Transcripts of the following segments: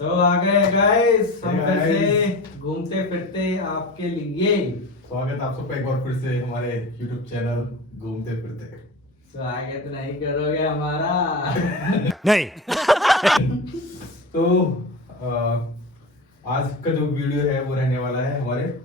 तो आ गए गाइस हम Hey फिर guys. से घूमते फिरते आपके लिए। स्वागत आप सबका एक बार फिर से हमारे YouTube चैनल घूमते फिरते। स्वागत नहीं करोगे हमारा। नहीं। तो आज का जो वीडियो है वो रहने वाला है हमारे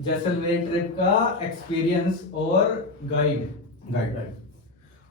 जैसलमेर ट्रिप का एक्सपीरियंस और गाइड। गाइड।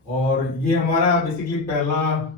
और ये हमारा बेसिकली पहला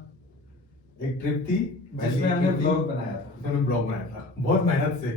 एक ट्रिप थी जिसमें हमने ब्लॉग बनाया था। हमने ब्लॉग बनाया था बहुत मेहनत से।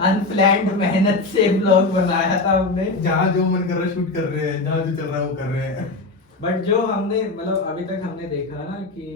अनप्लैन्ड मेहनत से ब्लॉग बनाया था हमने। जहाँ जो मन कर रहा है शूट कर रहे हैं, जहाँ जो चल रहा है वो कर रहे हैं। बट जो हमने मतलब अभी तक हमने देखा ना कि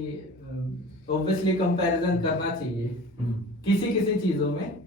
ऑब्वियसली कंपैरिजन करना चाहिए किसी किसी चीजों में।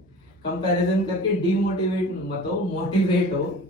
कंपैरिजन करके डीमोटिवेट मत हो, मोटिवेट हो।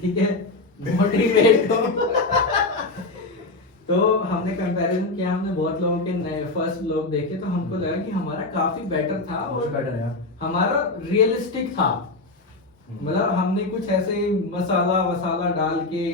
ठीक है, मोटिवेट हो। तो हमने कंपैरिजन किया, हमने बहुत लोगों के नए फर्स्ट व्लॉग देखे तो हमको लगा कि हमारा काफी बेटर था और बेटर है हमारा रियलिस्टिक था। मतलब हमने कुछ ऐसे मसाला वसाला डाल के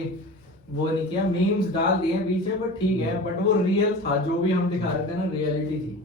वो नहीं किया, मीम्स डाल दिए बीच में, बट ठीक है, बट वो रियल था। जो भी हम दिखा रहे थे ना, रियलिटी थी।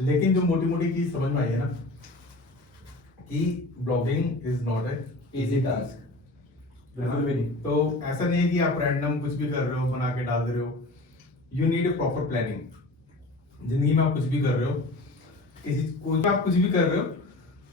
लेकिन जो मोटी मोटी चीज समझ में आई है ना कि blogging is not a easy task. बिल्कुल भी नहीं। तो ऐसा नहीं है कि आप रैंडम कुछ भी कर रहे हो, बना के डाल दे रहे हो। You need a proper planning. जिंदगी में आप कुछ भी कर रहे हो, किसी कोई आप कुछ भी कर रहे हो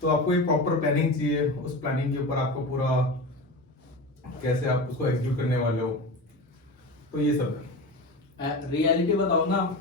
तो आपको एक प्रॉपर प्लानिंग चाहिए। उस प्लानिंग के ऊपर आपको पूरा कैसे आप उसको एग्जीक्यूट करने वाले हो, तो ये सब है। रियलिटी बताओ ना,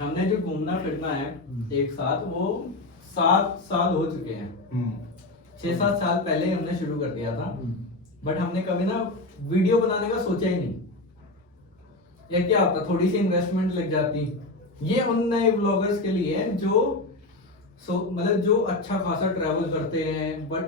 हमने जो घूमना फिरना है एक साथ, वो 7 साल हो चुके हैं। 6-7 साल पहले हमने शुरू कर दिया था, बट हमने कभी ना वीडियो बनाने का सोचा ही नहीं। या क्या होता, थोड़ी सी इन्वेस्टमेंट लग जाती। ये उन नए ब्लॉगर्स के लिए है जो मतलब जो अच्छा खासा ट्रैवल करते हैं, बट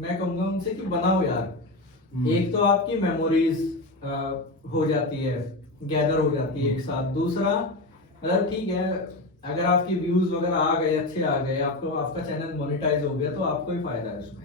मैं कहूंगा उनसे कि बनाओ यार। एक तो आपकी मेमोरीज हो जाती है, गैदर हो जाती है एक साथ। दूसरा मतलब ठीक है, अगर आपकी व्यूज वगैरह आ गए, अच्छे आ गए, आपको आपका चैनल मोनेटाइज हो गया तो आपको ही फायदा है उसमें,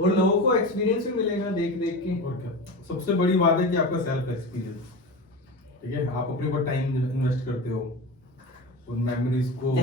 और लोगों को एक्सपीरियंस भी मिलेगा देख देख के। और क्या, सबसे बड़ी बात है कि आपका सेल्फ एक्सपीरियंस। ठीक है, आप अपने ऊपर टाइम इन्वेस्ट करते हो उन मेमोरीज को।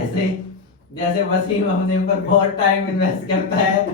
जैसे वसीम अपने ऊपर बहुत टाइम इन्वेस्ट करता है।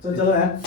तो चलो यार,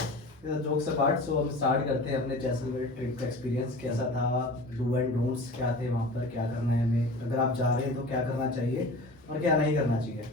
जोक से पार्ट। सो हम स्टार्ट करते हैं अपने जैसलमेर ट्रिप का एक्सपीरियंस कैसा था, डू एंड डोंट्स क्या थे वहाँ पर, क्या करना है हमें, अगर आप जा रहे हैं तो क्या करना चाहिए और क्या नहीं करना चाहिए।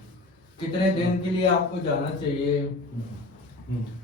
कितने दिन के लिए आपको जाना चाहिए,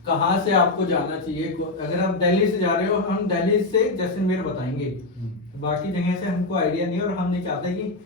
कहाँ से आपको जाना चाहिए। अगर आप दिल्ली से जा रहे हो, हम दिल्ली से जैसलमेर बताएंगे, बाकी जगह से हमको आइडिया नहीं है। और हम नहीं चाहते कि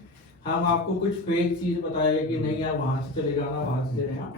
हम आपको कुछ फेक चीज बताए कि नहीं यार वहां से चले जाना, वहां से चले जाना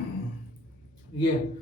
ये।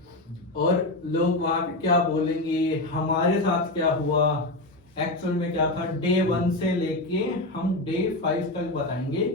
और लोग वहां पे क्या बोलेंगे, हमारे साथ क्या हुआ, एक्चुअल में क्या था। डे 1 से लेके हम डे 5 तक बताएंगे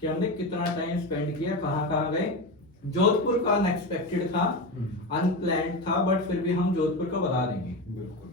कि हमने कितना टाइम स्पेंड किया, कहाँ कहाँ गए। जोधपुर का अनएक्सपेक्टेड था, अनप्लैन्ड था, बट फिर भी हम जोधपुर का बता देंगे। बिल्कुल।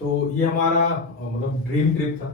तो ये हमारा मतलब ड्रीम ट्रिप था।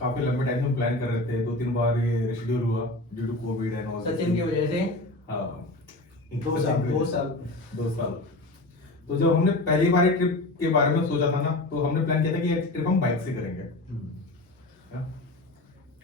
काफी लंबे टाइम में प्लान कर रहे थे, 2-3 बार ये शेड्यूल हुआ due to COVID and all. Sachin की वजह से। हाँ, 2 साल। तो जब हमने पहली बार ट्रिप के बारे में सोचा था ना, तो हमने प्लान किया था कि एक ट्रिप हम बाइक से करेंगे।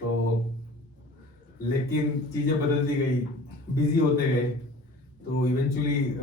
तो लेकिन चीजें बदलती गई, बिजी होते गए, तो इवेंचुअली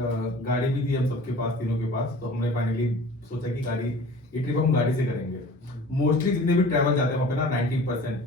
गाड़ी भी थी हम सबके पास, तीनों के पास। तो हमने फाइनली सोचा कि ये ट्रिप हम गाड़ी से करेंगे। मोस्टली जितने भी ट्रैवल जाते हैं वहाँ पे ना 90%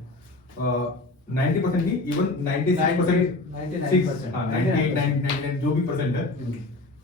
ही, इवन 96%, 98-99 जो भी परसेंट है,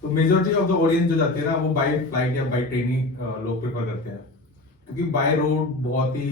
तो मेजोरिटी ऑफ द ऑडियंस जो जाती है ना, वो बाय फ्लाइट या बाय ट्रेन ही लोग प्रेफर करते हैं। क्योंकि बाय रोड बहुत ही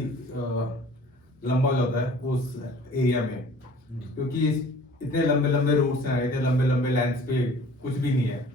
लंबा हो जाता है उस एरिया में, क्योंकि इतने लंबे लंबे रूट्स हैं, इतने लंबे लंबे लाइन्स पे कुछ भी नहीं है।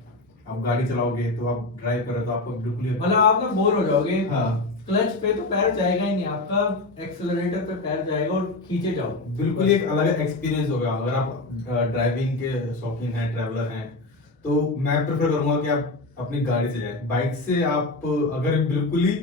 आप गाड़ी चलाओगे तो आप ड्राइव कर रहे हो तो आपको बिल्कुल मतलब आप ना बोर हो जाओगे। हाँ, क्लच पे तो पैर जाएगा ही नहीं आपका, एक्सेलरेटर पे पैर जाएगा और खींचे जाओ। बिल्कुल एक अलग एक्सपीरियंस होगा। अगर आप ड्राइविंग के शौकीन हैं, ट्रैवलर हैं, तो मैं प्रेफर करूंगा कि आप अपनी गाड़ी से जाएं। बाइक से आप अगर बिल्कुल ही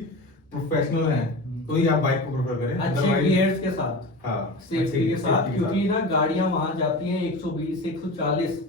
प्रोफेशनल हैं तो ही आप बाइक को प्रेफर करें, अच्छे गियर्स के साथ, हाँ, सेफ्टी के साथ। safety क्योंकि ना गाड़ियां वहां जाती हैं 120 से 140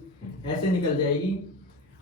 ऐसे निकल जाएगी।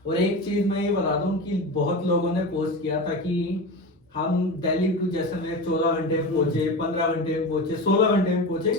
और एक चीज मैं ये बता दूं कि बहुत लोगों ने पोस्ट किया था कि हम दिल्ली टू जैसलमेर 14 घंटे में पहुंचे, 15 घंटे में पहुंचे, 16 घंटे में पहुंचे।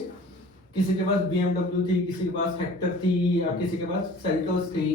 किसी के पास BMW थी, किसी के पास हेक्टर थी, या किसी के पास सेल्टोस थी,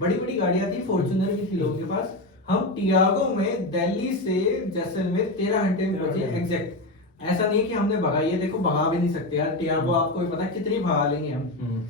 बड़ी बड़ी गाड़ियां थी, फॉर्च्यूनर भी थी लोगों के पास। हम टियागो में दिल्ली से जैसलमेर 13 घंटे में पहुंचे एग्जैक्ट। ऐसा नहीं है कि हमने भगाई है, देखो भगा भी नहीं सकते यार, टियागो आपको भी पता है कितनी भगा लेंगे हम।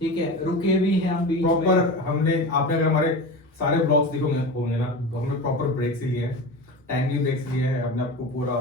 ठीक है, रुके भी हैं हम बीच में। प्रॉपर हमने, आपने अगर हमारे सारे ब्लॉग्स होंगे ना, तो हमने प्रॉपर ब्रेक्स लिए हैं, टाइमली ब्रेक्स लिए हैं, हमने आपको पूरा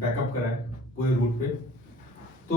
बैकअप करा है पूरे रूट पे। तो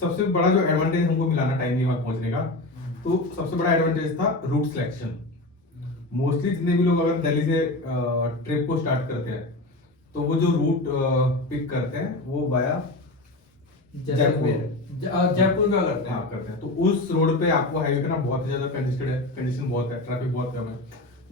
सबसे बड़ा जो एडवांटेज हमको मिला ना टाइमली वहां पहुंचने का, तो सबसे बड़ा एडवांटेज था रूट सिलेक्शन। मोस्टली जितने भी लोग अगर दिल्ली से ट्रिप को स्टार्ट करते हैं, तो वो जो रूट पिक करते हैं वो वाया जयपुर का करते हैं। हाँ करते हैं। तो उस रोड पे आपको हाईवे पे ना बहुत ही ज्यादा कंजेस्टेड है, कंजेशन बहुत है, ट्रैफिक बहुत कम है,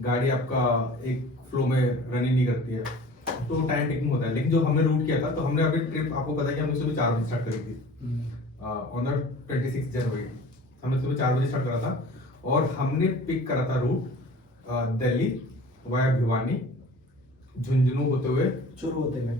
गाड़ी आपका एक फ्लो में रनिंग नहीं करती है, तो टाइम टेकिंग होता है। लेकिन जो हमने रूट किया था, तो हमने अभी ट्रिप आपको पता है कि हमने सुबह 4 बजे स्टार्ट करी थी ऑन द 26 जनवरी। हमने सुबह 4 बजे स्टार्ट करा था और हमने पिक करा था रूट दिल्ली वाया भिवानी, झुंझुनू होते हुए, शुरू होते हुए,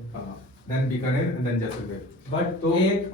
then Bikaner and then Jaisalmer. But तो एक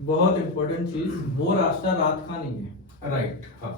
बहुत इंपॉर्टेंट चीज, वो रास्ता रात का नहीं है। राइट, हाँ।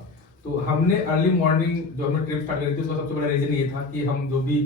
तो हमने अर्ली मॉर्निंग जो हमने ट्रिप स्टार्ट करी थी, उसका सबसे बड़ा रीजन ये था कि हम जो भी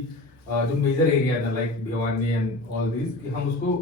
जो मेजर एरिया था like Bhiwani and all this, कि हम उसको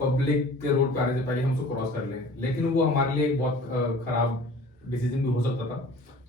पब्लिक के रोड पे आने से पहले हम उसको क्रॉस कर लें। लेकिन वो हमारे लिए एक बहुत खराब डिसीजन भी हो सकता था,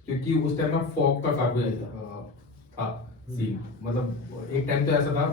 क्योंकि उस टाइम में फॉग का काफी था सीन। मतलब एक टाइम तो ऐसा था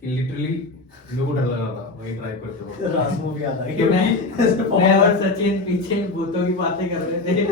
कि लिटरली मेरे को डर लग रहा था वही ड्राइव करते वक्त। रास्मो भी आता है कि मैं और सचिन पीछे भूतों की बातें कर रहे थे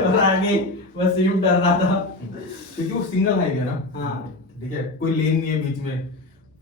और आगे वसीम डर रहा था, क्योंकि वो सिंगल हाईवे है ना। हाँ। ठीक है, कोई लेन नहीं है बीच में,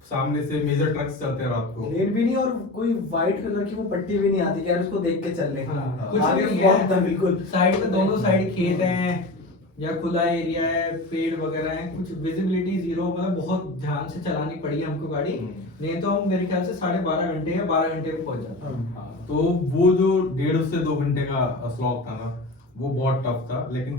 सामने से मेजर ट्रक्स चलते हैं रात को। लेन भी नहीं और कोई व्हाइट कलर की वो पट्टी भी नहीं आती कि यार उसको देख के चल ले। हाँ, कुछ आगे नहीं फॉग था है, बिल्कुल। साइड में दोनों साइड खेत हैं या खुला एरिया है, पेड़ वगैरह हैं, कुछ विजिबिलिटी जीरो, मतलब बहुत ध्यान से चलानी पड़ी हमको गाड़ी, नहीं तो हम मेरे ख्याल से 12.5 घंटे या 12 घंटे में पहुंच जाते। हाँ, तो वो जो 1.5 से 2 घंटे का स्लॉग था ना, वो बहुत टफ था। लेकिन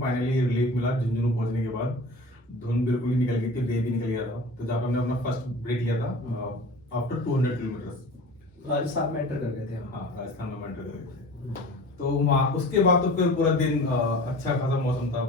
फाइनली रिलीफ मिला झुंझुनू पहुंचने के बाद। धुंध बिल्कुल ही निकल गई थी, डे भी निकल गया था। तो जहाँ पे हमने अपना फर्स्ट ब्रेक लिया था आफ्टर 200 किलोमीटर राजस्थान में एंटर कर गए थे हम। हाँ, राजस्थान में एंटर कर गए थे। तो वहाँ उसके बाद तो फिर पूरा दिन अच्छा खासा मौसम था,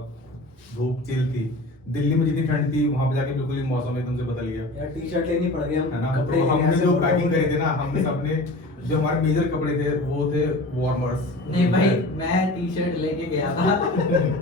धूप चिल थी। दिल्ली में जितनी ठंड थी, वहां पे जाके बिल्कुल ही मौसम एकदम से बदल गया। यार टी शर्ट लेनी पड़ गई, हम है ना। कपड़े तो हमने लेने जो से पैकिंग करी थी ना, हमने सबने जो हमारे मेजर कपड़े थे वो थे वार्मर्स। नहीं भाई, मैं टी शर्ट लेके गया था,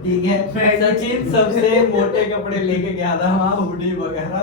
ठीक है। सचिन सबसे मोटे कपड़े लेके गया था वहाँ, हुडी वगैरह।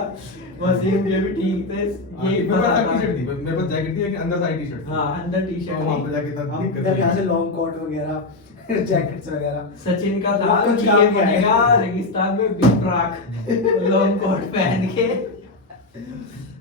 वसीम के भी ठीक थे, यही मेरे पास पता टी था। शर्ट थी, मेरे पास जैकेट थी, लेकिन अंदर सारी टी शर्ट। हाँ, अंदर टी तो शर्ट वहां पे जाके तब हम दिक्कत इधर हुई। यहाँ से लॉन्ग कोट वगैरह जैकेट्स वगैरह। सचिन का था वो कुछ कि काम ये किया है। बनेगा रेगिस्तान में बिग ट्रक लॉन्ग कोट पहन के।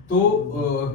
तो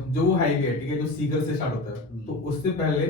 जो वो हाईवे है, ठीक है, जो सीकर से स्टार्ट होता है, तो उससे पहले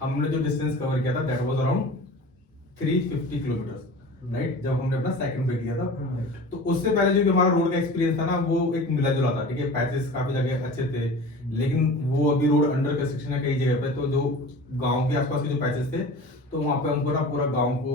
हमने जो डिस्टेंस कवर किया था that was around 350 kilometre, right, जब हमने अपना सेकंड ब्रेक लिया था। तो उससे पहले जो भी हमारा रोड का एक्सपीरियंस था ना, वो एक मिला जुला था। ठीक है, पैचेस काफी जगह अच्छे थे, लेकिन वो अभी रोड अंडर कंस्ट्रक्शन है कई जगह पे। तो जो गांव के आसपास के जो पैचेस थे, तो वहां पे हमको ना पूरा गांव को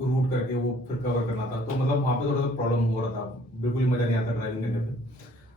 रूट करके वो फिर कवर करना था। तो मतलब वहां पे थोड़ा सा प्रॉब्लम हो रहा था, बिल्कुल ही मजा नहीं आता ड्राइविंग करने पे।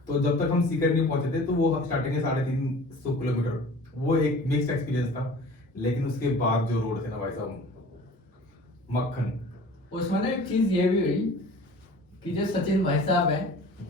तो जब तक हम सीकर नहीं पहुंचे थे, तो वो स्टार्टिंग के 350 किलोमीटर वो एक मिक्स्ड एक्सपीरियंस था। लेकिन उसके बाद जो रोड थे ना भाई साहब, मक्खन। उसमें ना एक चीज ये भी हुई कि जो सचिन भाई साहब है,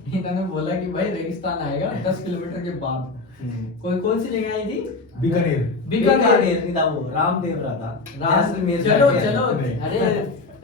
इन्होंने बोला कि भाई रेगिस्तान आएगा 10 किलोमीटर के बाद। कौन सी जगह आई थी? बीकानेर। बीकानेर नहीं था वो, रामदेव रहा था। चलो चलो, अरे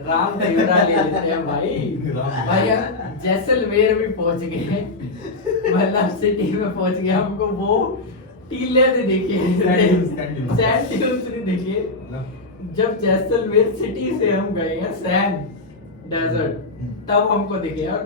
रामदेवरा ले लेते हैं भाई। भाई जैसलमेर भी पहुंच गए, मतलब सिटी में पहुंच गए। हमको वो टीले से दिखे, सैंड ड्यून्स नहीं दिखे। जब जैसलमेर सिटी से हम गए हैं सैंड डेजर्ट, तब हमको दिखे यार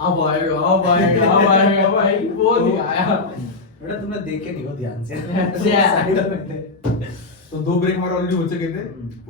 अब आएगा अब आएगा अब आएगा। भाई वो नहीं आया। बेटा तुमने देखे नहीं हो ध्यान से। अच्छा। तो 2 ब्रेक हमारे ऑलरेडी हो चुके थे।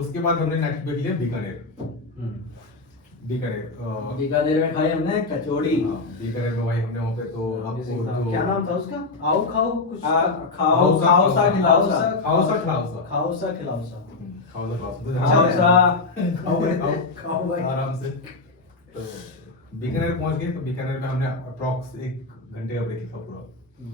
उसके बाद हमने नेक्स्ट ब्रेक लिया बीकानेर। बीकानेर में खाई हमने कचौड़ी। बीकानेर में भाई हमने वहाँ पे तो आपको जो क्या नाम था उसका? आओ खाओ कुछ खाओ खाओ सा खिलाओ सा खाओ सा खिलाओ सा खाओ सा खिलाओ सा खाओ सा खाओ सा खाओ भाई खाओ भाई आराम से। तो बीकानेर पहुंच गए। तो बीकानेर में हमने अप्रॉक्स 1 घंटे का ब्रेक था।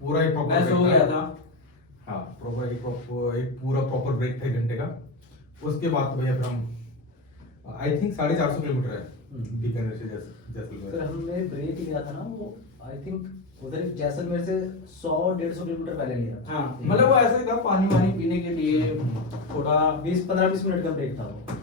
पूरा एक प्रॉपर मैं सो गया था। हाँ, प्रॉपर एक पूरा प्रॉपर ब्रेक था 1 घंटे का। उसके बाद तो भैया फिर हम आई थिंक 450 किलोमीटर है बीकानेर से जैसलमेर। फिर हमने ब्रेक लिया था ना, वो आई थिंक उधर जैसलमेर से 100-150 किलोमीटर पहले लिया था। हाँ मतलब वो ऐसे था, पानी वानी पीने के लिए थोड़ा 15-20 मिनट का ब्रेक था वो।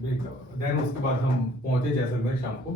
ब्रेक था। देन उसके बाद हम पहुंचे जैसलमेर शाम को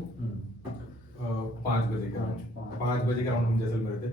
5 बजे के पाँच- 5 बजे के अराउंड हम जैसलमेर थे।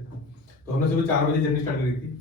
तो हमने सुबह 4 बजे जर्नी स्टार्ट करी थी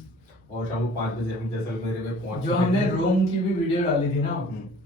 और शाम को 5 बजे हम जैसलमेर में पहुंच जो चुके हमने थे। रोम की भी वीडियो डाली थी ना,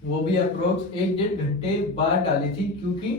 वो भी अप्रोक्स 1-1.5 घंटे बाद डाली थी, क्योंकि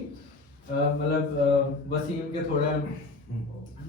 मतलब वसीम के थोड़ा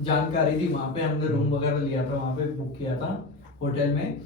जानकारी थी वहाँ पे, हमने रूम वगैरह लिया था वहाँ पे, बुक किया था होटल में,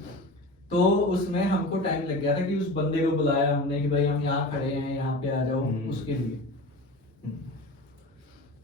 तो उसमें हमको टाइम लग गया था कि उस बंदे को बुलाया हमने कि भाई हम यहाँ खड़े हैं, यहाँ पे आ जाओ, उसके लिए।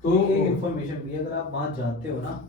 तो एक इन्फॉर्मेशन भी, अगर आप वहाँ जाते हो ना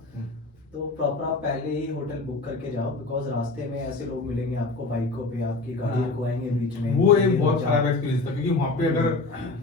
तो प्रॉपर आप पहले ही होटल बुक करके जाओ, बिकॉज रास्ते में ऐसे लोग मिलेंगे आपको बाइकों पे, आपकी गाड़ी रुकवाएंगे बीच में। वो एक बहुत खराब एक्सपीरियंस था, क्योंकि वहाँ पे अगर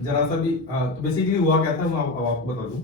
जरा सा भी तो बेसिकली हुआ क्या था, मैं आपको बता दूं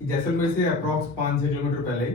कि जैसलमेर से अप्रॉक्स 5-6 किलोमीटर पहले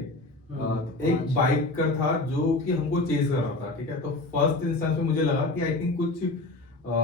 एक बाइकर था जो कि हमको चेज कर रहा था, ठीक है। तो फर्स्ट इंस्टेंस में मुझे लगा कि आई थिंक कुछ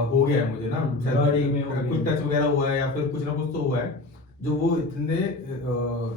हो गया है मुझे ना, गाड़ी में हो कुछ गया। टच वगैरह हुआ है या फिर कुछ ना कुछ तो हुआ है, जो वो इतने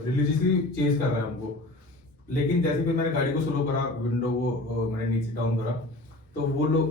रिलीजियसली चेज कर रहा है हमको। लेकिन जैसे भी मैंने गाड़ी को स्लो करा, विंडो को मैंने नीचे डाउन करा, तो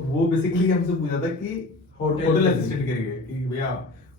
वो बेसिकली हमसे पूछा था कि होटल असिस्टेंट करिए, कि भैया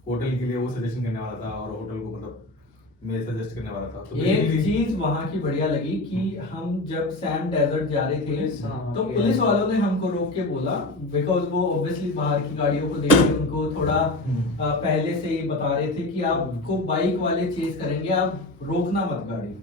होटल के लिए वो सजेशन करने वाला था और होटल को मतलब मैं सजेस्ट करने वाला था। तो एक चीज वहाँ की बढ़िया लगी कि हम जब सैम डेजर्ट जा रहे थे तो पुलिस वालों ने हमको रोक के बोला, बिकॉज वो ऑब्वियसली बाहर की गाड़ियों को देख के उनको थोड़ा पहले से ही बता रहे थे कि आपको बाइक वाले चेज करेंगे, आप रोकना मत गाड़ी,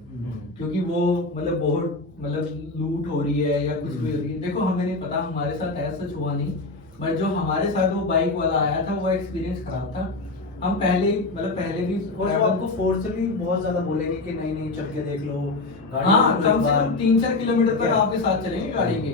क्योंकि वो मतलब बहुत मतलब लूट हो रही है या कुछ भी हो रही है। देखो हमें नहीं पता, हमारे साथ ऐसा कुछ हुआ नहीं, बट जो हमारे साथ वो बाइक वाला आया था वो एक्सपीरियंस खराब था। हम पहले भी वो आपको फोर्सली बहुत ज्यादा बोलेंगे कि नहीं नहीं चल के देख लो गाड़ी। हाँ कम से कम 3-4 किलोमीटर तक आपके साथ चलेंगे गाड़ी के,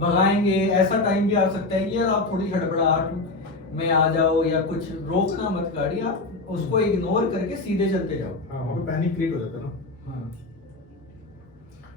भगाएंगे। ऐसा टाइम भी आ सकता है कि यार आप थोड़ी हड़बड़ाहट में आ जाओ या कुछ, रोकना मत गाड़ी, आप उसको इग्नोर करके सीधे चलते जाओ। हाँ, वहाँ पे पैनिक क्रिएट हो जाता है ना। हाँ।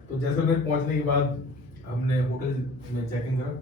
तो जैसलमेर पहुंचने के बाद हमने होटल में चेक इन करा।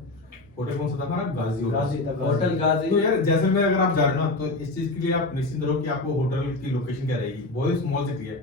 होटल कौन सा था हमारा? गाजी होटल गाजी। तो यार जैसलमेर अगर आप जा रहे हो ना, तो इस चीज के लिए आप निश्चिंत रहो कि आपको होटल की लोकेशन क्या रहेगी। बहुत ही स्मॉल सिटी है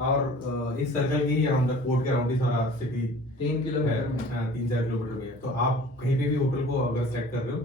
और इस सर्कल की अराउंड कोर्ट के अराउंड ही सारा सिटी 3 किलोमीटर में। हाँ 3-4 किलोमीटर में है। तो आप कहीं पे भी होटल को अगर सेलेक्ट कर रहे हो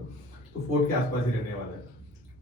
तो फोर्ट के आसपास ही रहने वाला है।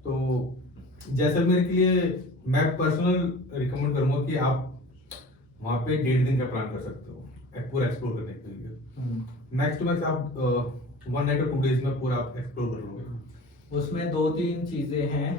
तो जैसलमेर के लिए मैं पर्सनल रिकमेंड करूंगा कि आप वहाँ पे 1.5 दिन का प्लान कर सकते हो पूरा एक्सप्लोर करने के लिए। मैक्स टू मैक्स आप 1 नाइट और 2 डेज में पूरा आप एक्सप्लोर कर लोगे। उसमें 2-3 चीजें हैं।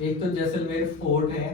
एक तो जैसलमेर फोर्ट है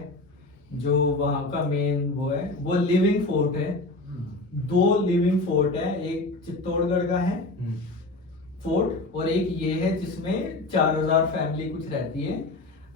जो वहाँ का मेन वो है, वो लिविंग फोर्ट है। 2 लिविंग फोर्ट है, एक चित्तौड़गढ़ का है फोर्ट और एक ये है जिसमें 4000 फैमिली कुछ रहती है,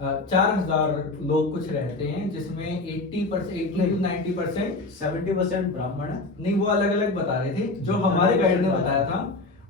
4000 लोग कुछ रहते हैं, जिसमें 80% to 90% 70% ब्राह्मण है। नहीं, वो अलग अलग बता रहे थे। जो हमारे गाइड ने बताया था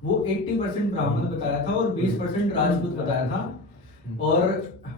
वो 80% ब्राह्मण बताया था और 20% राजपूत बताया था। और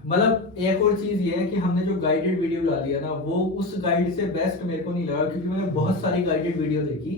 मतलब एक और चीज ये है कि हमने जो गाइडेड वीडियो डाली है ना, वो उस गाइड से बेस्ट मेरे को नहीं लगा, क्योंकि मैंने बहुत सारी गाइडेड वीडियो देखी,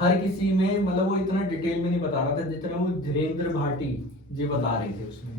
हर किसी में मतलब वो इतना डिटेल में नहीं बता रहा था जितना वो धीरेन्द्र भाटी जी बता रहे थे उसमें।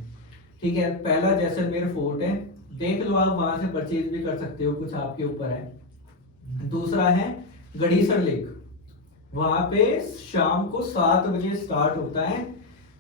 ठीक है, पहला जैसलमेर फोर्ट है, देख लो, आप वहां से परचेज भी कर सकते हो, कुछ आपके ऊपर है। दूसरा है गढ़ीसर लेक, वहां पे शाम को 7 बजे स्टार्ट होता है,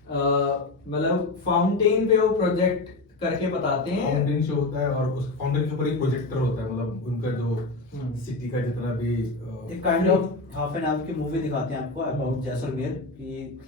मतलब फाउंटेन पे वो प्रोजेक्ट करके बताते हैं। फाउंटेन शो होता है और उस फाउंटेन के ऊपर एक प्रोजेक्टर होता है, मतलब उनका जो सिटी का जितना भी एक kind of half an hour की मूवी दिखाते हैं आपको अबाउट जैसलमेर कि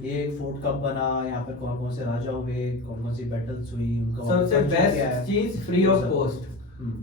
ये फोर्ट कब बना, यहाँ पे कौन कौन से राजा हुए, कौन कौन सी बैटल्स हुई, उनका सबसे बेस्ट चीज फ्री ऑफ कॉस्ट,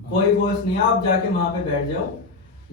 कोई कॉस्ट नहीं है, आप जाके वहां पे बैठ जाओ,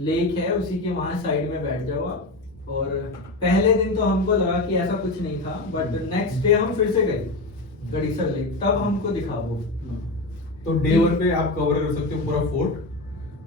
लेक है उसी के वहां साइड में बैठ जाओ आप। और पहले दिन तो हमको लगा कि ऐसा कुछ नहीं था, बट नेक्स्ट डे हम फिर से गए गढ़ीसर लेक, तब हमको दिखा वो। तो डे 1 पे आप कवर कर सकते हो पूरा फोर्ट,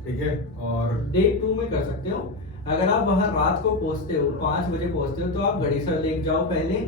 ठीक है। और डे 2 में कर सकते हो, अगर आप वहां रात को पहुंचते हो 5 बजे पहुंचते हो तो आप गढ़ीसर लेक जाओ पहले,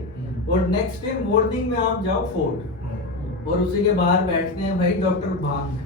और नेक्स्ट डे मॉर्निंग में आप जाओ फोर्ट, और उसी के बाहर बैठते हैं भाई डॉक्टर भांग,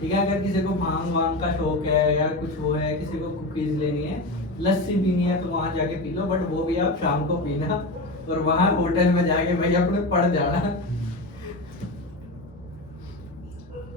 ठीक है। अगर किसी को भांग वांग का शौक है या कुछ वो है, किसी को कुकीज लेनी है, लस्सी पीनी है, तो वहां जाके पी लो, बट वो भी आप शाम को पीना, और वहां होटल में जाके भाई अपने पड़ जाना।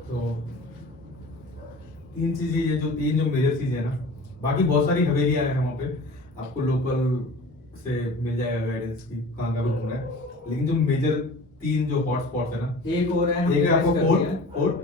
तो तीन चीजें ये जो तीन जो मेजर चीजें है ना, बाकी बहुत सारी हवेलियां हैं वहाँ पे, आपको लोकल से मिल जाएगा गाइडेंस की कहाँ कहाँ पे घूमना है, लेकिन जो मेजर तीन जो हॉट स्पॉट्स है ना, एक और है, एक है आपको हमने कर दिया। फोर्ट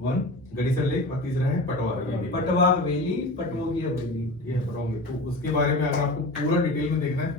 वन, गड़ीसर लेक, और तीसरा है पटवा हवेली। पटवा हवेली, पटवों की हवेली। ये बताऊंगे तो उसके बारे में अगर आपको पूरा डिटेल में देखना है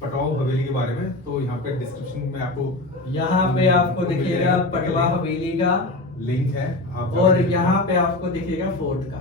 पटवाओ हवेली के बारे में, तो यहाँ पे डिस्क्रिप्शन में आपको यहाँ पे आपको दिखेगा पटवा हवेली का लिंक है आप और यहाँ पे आपको दिखेगा फोर्ट का।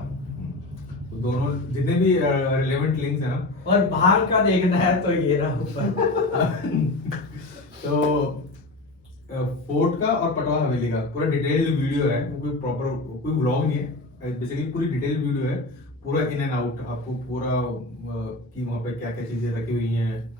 तो दोनों जितने भी रिलेवेंट लिंक्स है ना, और बाहर का देखना है तो ये रहा ऊपर। तो फोर्ट का और पटवा हवेली का पूरा डिटेल्ड वीडियो है, वो कोई प्रॉपर कोई व्लॉग नहीं है, बेसिकली पूरी डिटेल्ड वीडियो है, पूरा इन एंड आउट आपको पूरा कि वहाँ पे क्या क्या चीजें रखी हुई हैं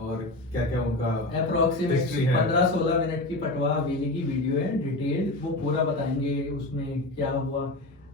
और क्या क्या उनका अप्रोक्सीमेट हिस्ट्री है। 15-16 मिनट की पटवा हवेली की वीडियो है डिटेल्ड, वो पूरा बताएंगे उसमें क्या हुआ।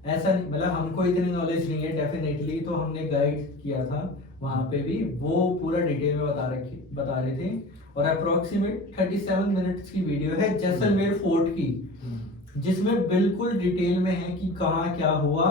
ऐसा नहीं मतलब हमको इतनी नॉलेज नहीं है डेफिनेटली, तो हमने गाइड किया था वहाँ पे भी, वो पूरा डिटेल में बता रहे थे। और अप्रोक्सीमेट 37 मिनट्स की वीडियो है जैसलमेर फोर्ट की, जिसमें बिल्कुल डिटेल में है कि कहाँ क्या हुआ,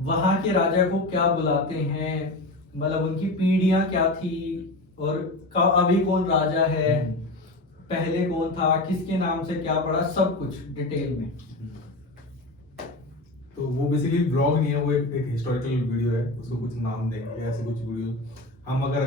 वहां के राजा को क्या बुलाते हैं, मतलब उनकी पीढ़ियां क्या थी, और अभी कौन राजा है, पहले कौन था, किसके नाम से क्या पड़ा, सब कुछ डिटेल में। तो वो बेसिकली ब्लॉग नहीं है, वो एक हिस्टोरिकल वीडियो है, उसको कुछ नाम देंगे, ऐसे कुछ वीडियो हम अगर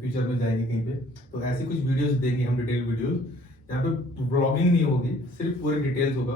फ्यूचर में जाएंगे कहीं पे तो ऐसी कुछ वीडियोस देंगे हम, डिटेल वीडियोस जहाँ पे ब्लॉगिंग नहीं होगी, सिर्फ पूरे डिटेल्स होगा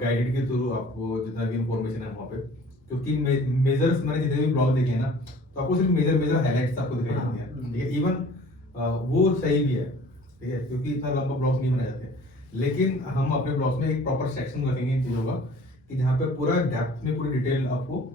गाइडेड के थ्रू, आपको जितना भी इंफॉर्मेशन है वहाँ पे, क्योंकि मेजर्स मैंने जितने भी ब्लॉग देखे हैं ना, तो आपको सिर्फ मेजर हाईलाइट्स आपको दिखाई देते हैं, ठीक है। इवन वो सही भी है, ठीक है, क्योंकि इतना लंबा ब्लॉग नहीं बनाए जाते, लेकिन हम अपने ब्लॉग में एक प्रॉपर सेक्शन रखेंगे इन चीजों का, कि जहाँ पे पूरा डेप्थ में पूरी डिटेल आपको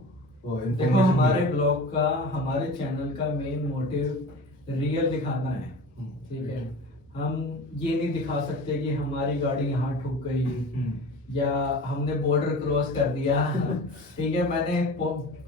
देखो हमारे ब्लॉग का, हमारे चैनल का मेन मोटिव रियल दिखाना है, ठीक है। हम ये नहीं दिखा सकते कि हमारी गाड़ी यहाँ ठुक गई या हमने बॉर्डर क्रॉस कर दिया, ठीक है। मैंने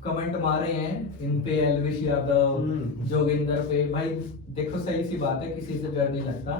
कमेंट मारे हैं इन पे, एलविश यादव, जोगिंदर पे, भाई देखो सही सी बात है, किसी से डर नहीं लगता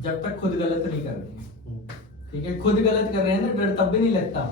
जब तक खुद गलत नहीं कर रहे हैं, ठीक है। खुद गलत कर रहे हैं ना, डर तब भी नहीं लगता,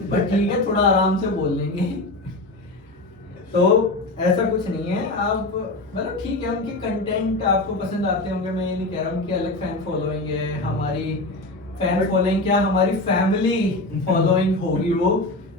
बट ठीक है थोड़ा आराम से बोल लेंगे। तो ऐसा कुछ नहीं है, आप मतलब ठीक है, उनके कंटेंट आपको पसंद आते होंगे, मैं ये नहीं कह रहा हूँ उनकी अलग फैन फॉलोइंग है, हमारी फैन फॉलोइंग क्या, हमारी फैमिली फॉलोइंग होगी, वो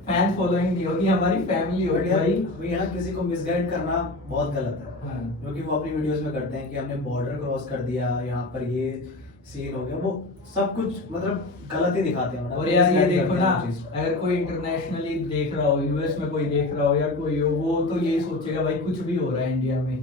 फैन फॉलोइंग नहीं होगी, हमारी फैमिली होगी भाई। यहाँ किसी को मिसगाइड करना बहुत गलत है, हाँ। क्योंकि वो अपनी वीडियोस में करते हैं कि हमने बॉर्डर क्रॉस कर दिया, यहाँ पर ये सीन हो गया, वो सब कुछ मतलब गलत ही दिखाते हैं। और यार ये देखो ना, अगर कोई इंटरनेशनली देख रहा हो, यूएस में कोई देख रहा हो या कोई हो, वो तो यही सोचेगा भाई कुछ भी हो रहा है इंडिया में,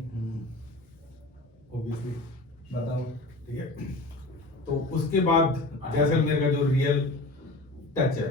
ऑब्वियसली। बताओ, ठीक है। तो उसके बाद जैसलमेर का जो रियल टच है,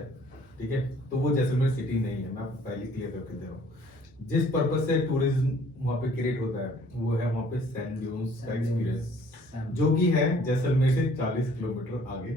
ठीक है, तो वो जैसलमेर सिटी नहीं है, मैं आपको पहले क्लियर करके दे रहा हूँ। जिस पर्पज से टूरिज्म वहाँ पे क्रिएट होता है, वो है वहाँ पे सैंड ड्यून्स का एक्सपीरियंस, जो कि है जैसलमेर से 40 किलोमीटर आगे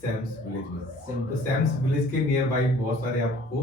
सैम्स विलेज में। तो सैम्स विलेज के नियर बाई बहुत सारे आपको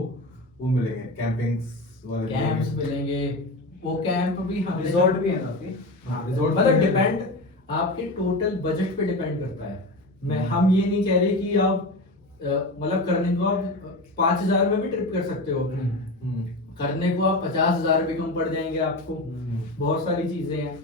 वो मिलेंगे, कैंपिंग्स वाले कैंप्स मिलेंगे, वो कैंप भी हमें रिजॉर्ट भी है काफी। हाँ, रिजॉर्ट मतलब डिपेंड आपके टोटल बजट पे डिपेंड करता है। मैं हम ये नहीं कह रहे कि आप मतलब करने को आप 5,000 में भी ट्रिप कर सकते हो अपनी, करने को आप 50,000 भी कम पड़ जाएंगे आपको, बहुत सारी चीजें हैं।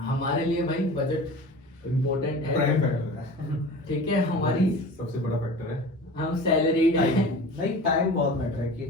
हमारे लिए भाई बजट इम्पोर्टेंट है, प्राइम फैक्टर है, ठीक है, हमारी सबसे बड़ा फैक्टर है। हम सैलरीड हैं, नहीं टाइम बहुत मैटर है कि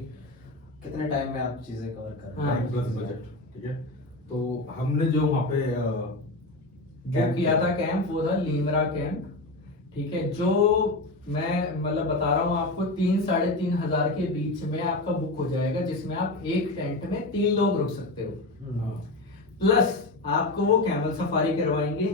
कितने टाइम में आप चीजें कवर कर रहे हैं। टाइम प्लस बजट, ठीक है। तो हमने जो वहाँ पे जो किया था कैंप, वो था लीमरा कैंप, ठीक है। जो मैं मतलब बता रहा हूँ आपको, 3-3.5 हजार के बीच में आपका बुक हो जाएगा, जिसमें आप एक टेंट में 3 लोग रुक सकते हो। प्लस आपको वो कैमल सफारी करवाएंगे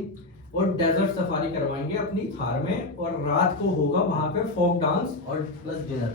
और डेजर्ट सफारी करवाएंगे अपनी थार में, और रात को होगा वहां पे फोक डांस और plus dinner,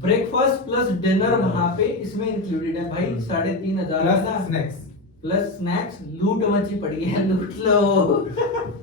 breakfast plus dinner वहां पे इसमें इंक्लूडेड है भाई। 3,500 प्लस स्नैक्स, प्लस स्नैक्स, लूट मची पड़ी है, लूट लो।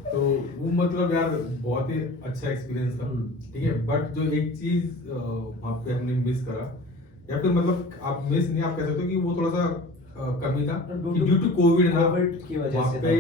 तो वो मतलब यार बहुत ही अच्छा एक्सपीरियंस था, ठीक है। बट जो एक चीज वहाँ पे हमने मिस करा, या फिर मतलब आप मिस नहीं आप कह सकते हो कि वो थोड़ा सा कमी था कि ड्यू टू कोविड ना कोविड की वजह वहाँ से पे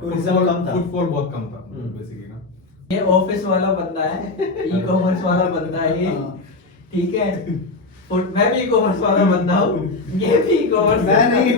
टूरिज्म कम था। फुटफॉल बहुत कम था बेसिकली ना। ये ऑफिस वाला बंदा है, ई कॉमर्स वाला बंदा है ये, हाँ। ठीक है। मैं भी ई कॉमर्स वाला बंदा हूँ, ये भी ई कॉमर्स, मैं नहीं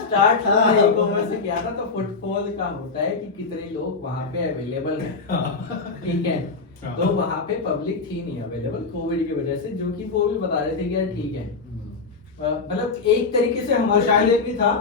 स्टार्ट हाँ। ई कॉमर्स से किया था। तो फुटफॉल का होता है कि कितने लोग वहाँ पे अवेलेबल हैं, ठीक है। तो वहाँ पे पब्लिक थी नहीं अवेलेबल कोविड की वजह से, जो कि वो भी बता रहे थे कि यार ठीक है, मतलब एक तरीके से हमारे शायद लिए भी था।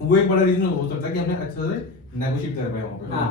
वो एक बड़ा रीजन हो सकता है कि हमने अच्छे से नेगोशिएट कर पाए वहाँ पे। हाँ।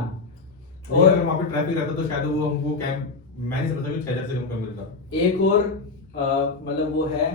और अगर वहाँ पे ट्रैफिक रहता तो शायद वो हमको कैंप, मैं नहीं समझता कि 6000 से कम मिलता। एक और मतलब वो है,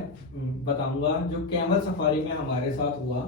बताऊंगा, जो कैमल सफारी में हमारे साथ हुआ।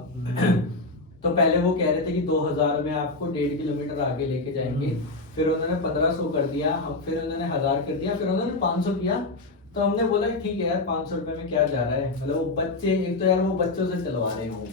तो पहले वो कह रहे थे कि 2000 में आपको 1.5 किलोमीटर आगे लेके जाएंगे, फिर उन्होंने 1500 कर दिया, फिर उन्होंने 1000 कर दिया, फिर उन्होंने 500 किया। तो हमने बोला ठीक है यार 500 रुपए में क्या जा रहा है, मतलब वो बच्चे, एक तो यार वो बच्चों से चलवा रहे हो,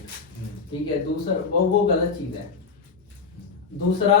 ठीक है, दूसरा वो गलत चीज है। दूसरा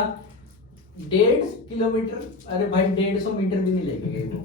1.5 किलोमीटर, अरे भाई 150 मीटर भी नहीं लेके गए वो,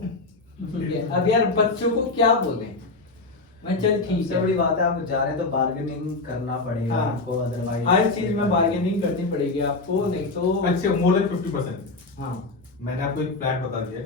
ठीक है। अब यार बच्चों को क्या बोले, मैं चल ठीक सबसे है। बड़ी बात है आप जा रहे हैं तो बार्गेनिंग करना पड़ेगा हाँ। आपको, अदरवाइज हर चीज में बार्गेनिंग करनी पड़ेगी आपको, नहीं तो अच्छा मोर देन 50%। हाँ मैंने आपको एक फ्लैट बता दिया है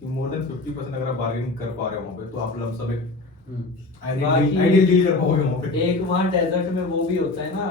कि मोर देन 50% अगर आप बार्गेनिंग कर पा रहे हो वहाँ पे तो आप लम सब एक बाकी आइडियल डील कर पाओगे वहाँ पे। एक वहाँ डेजर्ट में वो भी होता है ना,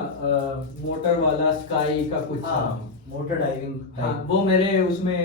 मोटर वाला स्काई का कुछ। हाँ, मोटर डाइविंग हाँ वो मेरे उसमें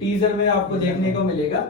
टीजर में आपको देखने को मिलेगा।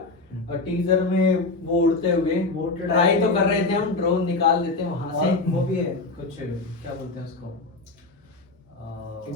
और टीजर में वो उड़ते हुए मोटर ट्राई तो कर रहे थे हम, ड्रोन निकाल देते हैं वहां से। वो भी है कुछ, क्या बोलते हैं उसको,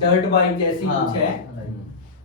डर्ट बाइक जैसी हाँ, कुछ है,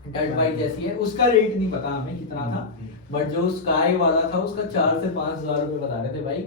डर्ट बाइक जैसी है। उसका रेट नहीं पता हमें कितना था, बट जो स्काई वाला था उसका 4 से 5 हजार रुपए बता रहे थे भाई,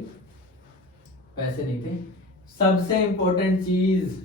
पैसे नहीं थे। सबसे इम्पोर्टेंट चीज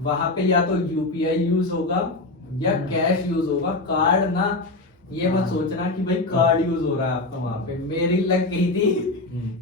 वहां पे या तो यूपीआई यूज होगा या कैश यूज होगा, कार्ड ना ये मत सोचना कि भाई कार्ड यूज हो रहा है आपका वहां पे। मेरी लग गई थी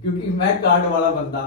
क्योंकि मैं कार्ड वाला बंदा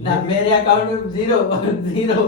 ना, मेरे अकाउंट में जीरो जीरो।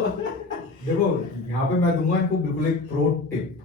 देखो यहाँ पे मैं दूंगा इनको बिल्कुल एक प्रो टिप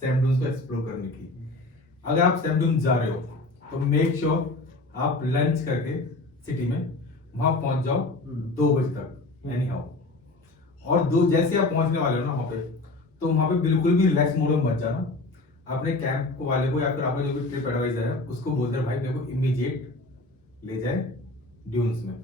सैम डून्स को एक्सप्लोर करने की। अगर आप सैम डून्स जा रहे हो तो मेक श्योर आप लंच करके सिटी में वहां पहुंच जाओ 2 बजे तक एनी हाउ। और जैसे आप पहुंचने वाले हो ना वहां पे, तो वहां पे बिल्कुल भी रिलैक्स मोड में मत जाना। अपने कैंप वाले को या फिर आपका जो भी ट्रिप एडवाइजर है उसको बोलते हैं भाई मेरे को इमीडिएट ले जाए ड्यून्स में।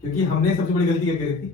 क्योंकि हमने सबसे बड़ी गलती क्या करी थी,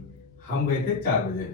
हम गए थे 4 बजे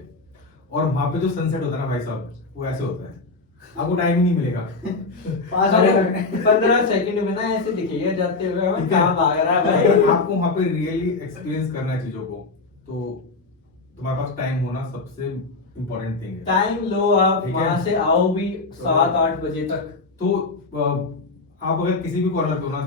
और वहां पे जो सनसेट होता है ना भाई साहब, वो ऐसे होता है आपको टाइम ही नहीं मिलेगा। 15 सेकंड में ना ऐसे दिखेगा जाते हुए, हमें कहाँ भाग रहा है भाई। आपको वहां पे रियली एक्सपीरियंस करना है चीजों को, तो तुम्हारे पास टाइम होना सबसे इम्पोर्टेंट थिंग है। टाइम लो, आप ठीक है। वहां से आओ भी 7-8 बजे तक। तो आप अगर किसी भी कॉर्नर पे हो ना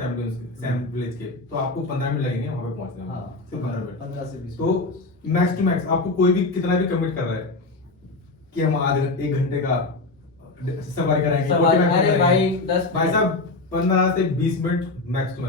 सैम विलेज के, तो आपको 15 मिनट लगेंगे वहां पे पहुंचने में। हाँ, सिर्फ 15 मिनट। 15 से 20 तो मैक्स टू मैक्स आपको कोई भी कितना भी कमिट कर रहा है कि हम आधे 1 घंटे का सवारी कराएंगे, सवारी, 45 मिनट अरे कराएंगे। भाई 10 भाई साहब 15 से 20 मिनट मैक्स टू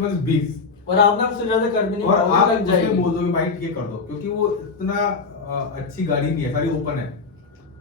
मैक्स 20। और आप ना उससे ज्यादा कर भी नहीं और पाओगे, आप लग उसमें जाएगी। बोल दोगे भाई ये कर दो, क्योंकि वो इतना अच्छी गाड़ी नहीं है, सारी ओपन है,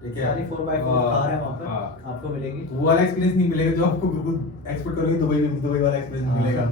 ठीक है। सारी 4x4 कार है वहाँ पे, हाँ। आपको मिलेगी। वो वाला एक्सपीरियंस नहीं मिलेगा जो आपको बिल्कुल एक्सपेक्ट करोगे दुबई वाला एक्सपीरियंस हाँ। मिलेगा,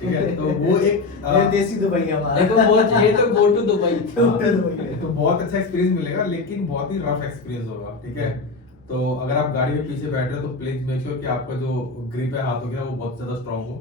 ठीक है। तो वो एक ये देसी दुबई है हमारा। देखो वो ये तो गो टू दुबई। तो बहुत अच्छा एक्सपीरियंस मिलेगा, लेकिन बहुत ही रफ एक्सपीरियंस होगा, ठीक है। तो अगर आप गाड़ी में पीछे बैठ रहे हो तो प्लीज मेक श्योर कि आपका जो ग्रिप है हाथों की ना वो बहुत ज्यादा स्ट्रांग हो।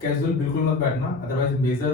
कैजुअल बिल्कुल मत बैठना, अदरवाइज मेजर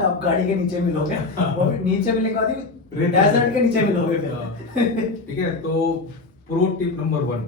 आप गाड़ी के नीचे मिलोगे, वो भी नीचे मिलने के बाद ही डेजर्ट के नीचे मिलोगे फिर। ठीक है। तो प्रो टिप नंबर 1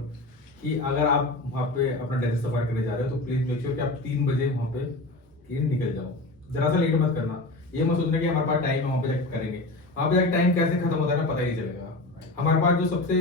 कि अगर आप वहाँ पे अपना डेजर्ट सफारी करने जा रहे हो तो प्लीज मेक श्योर कि आप 3 बजे वहाँ पे निकल जाओ, जरा सा लेट मत करना। ये मत सोचना कि हमारे पास टाइम है वहाँ पे जाकर करेंगे, वहाँ पे जाकर टाइम कैसे खत्म होता है ना पता ही नहीं चलेगा। हमारे पास जो सबसे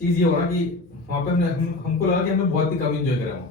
चीज ये हो ना कि वहाँ पे हमको लगा कि हमने बहुत ही कम एंजॉय करा वहाँ।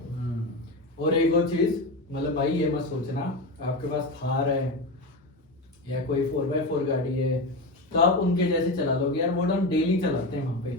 और एक और चीज, मतलब भाई ये मत सोचना आपके पास थार है या कोई 4x4 गाड़ी है तो आप उनके जैसे चला लोगे, यार वो हम डेली चलाते हैं वहाँ पे,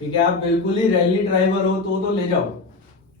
ठीक है। आप बिल्कुल ही रैली ड्राइवर हो तो ले जाओ,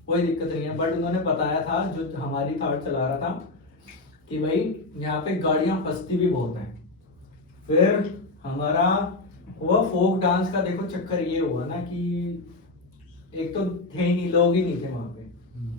कोई दिक्कत नहीं है। बट उन्होंने बताया था जो हमारी थार चला रहा था कि भाई यहाँ पे गाड़ियां फंसती भी बहुत हैं। फिर हमारा वो फोक डांस का देखो चक्कर ये हुआ ना कि एक तो थे ही नहीं, लोग ही नहीं थे वहाँ पे,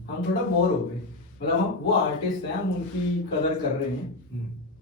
हम थोड़ा बोर हो गए। मतलब हम वो आर्टिस्ट हैं, हम उनकी कदर कर रहे हैं,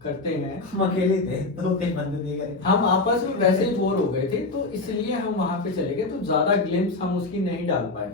करते हैं। हम अकेले थे, 2-3 बंदे देख रहे थे। हम आपस में वैसे ही बोर हो गए थे, तो इसलिए हम वहां पे चले गए, तो ज्यादा ग्लिम्स हम उसकी नहीं डाल पाए।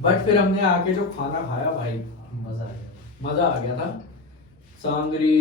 बट फिर हमने आके जो खाना खाया भाई, मजा आ गया। मजा आ गया था। सांगरी,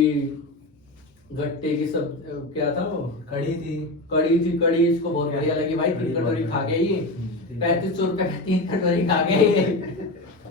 गट्टे की सब, क्या था वो, कड़ी थी। कड़ी इसको बहुत बढ़िया लगी भाई। 3 कटोरी खा गए ये, 3500 रुपए का 3 कटोरी खा गए ये।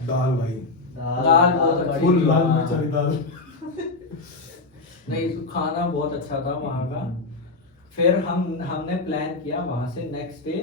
दाल भाई, दाल बहुत अच्छी फुल थी लाल वहाँ। मिर्च वाली दाल। नहीं, खाना बहुत अच्छा था वहाँ का। फिर हमने प्लान किया वहां से नेक्स्ट डे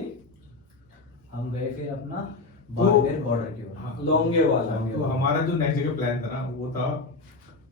हम गए फिर अपना तो- बाड़मेर बॉर्डर की ओर। हाँ। लोंगे वाला। तो हमारा जो नेक्स्ट जगह प्लान था ना, वो था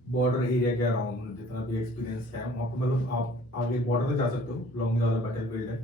बॉर्डर एरिया के अराउंड, जितना भी एक्सपीरियंस है वहाँ पे, मतलब आप आगे बॉर्डर तक जा सकते हो, लॉन्गे वाला बैटल फील्ड है,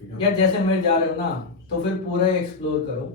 ठीक है। या जैसे मैं जा रहे हो ना, तो फिर पूरा एक्सप्लोर करो,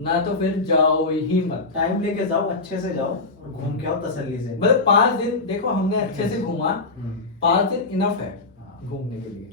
ना तो फिर जाओ ही मत। टाइम लेके जाओ, अच्छे से जाओ और घूम के आओ तसल्ली से। मतलब 5 दिन देखो हमने अच्छे से घूमा, 5 दिन इनफ है हाँ। घूमने के लिए।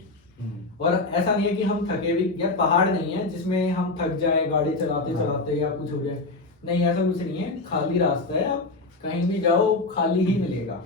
और ऐसा नहीं है कि हम थके भी, या पहाड़ नहीं है जिसमें हम थक जाए गाड़ी चलाते चलाते या कुछ हो जाए, नहीं ऐसा कुछ नहीं है। खाली रास्ता है, आप कहीं भी जाओ खाली ही मिलेगा।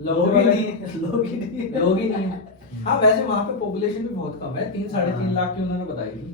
लोग ही नहीं, लोग ही नहीं। लोग ही नहीं है। हाँ वैसे वहाँ पे पॉपुलेशन भी बहुत कम है, 3-3.5 लाख की उन्होंने बताई थी।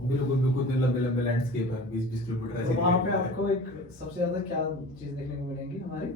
बिल्कुल बिल्कुल, इतने लंबे लंबे लैंडस्केप है, 20-20 किलोमीटर ऐसे। तो वहाँ पे आपको एक सबसे ज्यादा क्या चीज देखने को मिलेंगी हमारी,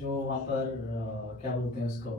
जो वहाँ पर क्या बोलते हैं उसको,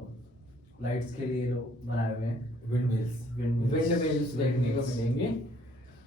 लाइट्स के लिए लोग बनाए हुए हैं, विंड मिल्स। विंड मिल्स देखने को मिलेंगे।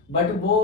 बट वो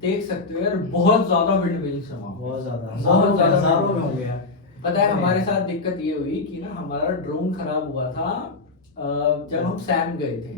देख सकते हो यार, बहुत ज्यादा विंड मिल्स है वहाँ। बहुत ज्यादा, बहुत ज्यादा हजारों में wind होंगे mill। यार। पता है हमारे साथ दिक्कत ये हुई कि ना हमारा ड्रोन खराब हुआ था जब हम सैम गए थे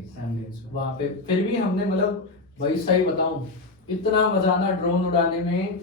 वहां पे। फिर भी हमने मतलब वही सही बताऊं, इतना मजा ना ड्रोन उड़ाने में,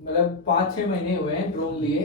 मतलब 5-6 महीने हुए हैं ड्रोन लिए,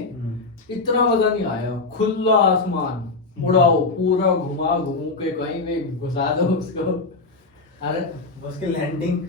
इतना मजा नहीं आया। खुला आसमान उड़ाओ, पूरा घुमा घूम के कहीं भी घुसा दो उसको। अरे उसके लैंडिंग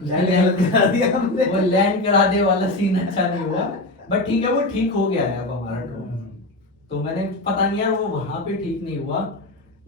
करा दिया हमने। वो लैंड करा दे वाला सीन अच्छा नहीं हुआ, बट ठीक है, वो ठीक हो गया है अब हमारा ड्रोन। तो मैंने पता नहीं यार वो वहां पे ठीक नहीं हुआ,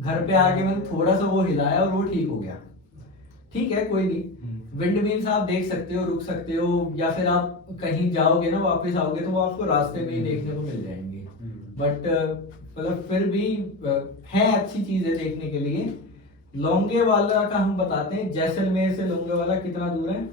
घर पे आके मैंने थोड़ा सा वो हिलाया और वो ठीक हो गया। ठीक है कोई नहीं। विंड मिल्स आप देख सकते हो, रुक सकते हो, या फिर आप कहीं जाओगे ना वापस आओगे तो वो आपको रास्ते में ही देखने को मिल जाएंगे। बट मतलब फिर भी है, अच्छी चीज है देखने के लिए। लोंगे वाला का हम बताते हैं, जैसलमेर से लोंगे वाला कितना दूर है?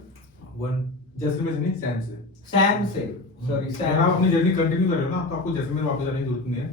जैसलमेर से नहीं, सैम से। सैम से, सॉरी अगर सैम। आप अपनी जर्नी कंटिन्यू कर रहे हो ना, तो आपको जैसलमेर वापस जाने की जरूरत नहीं है,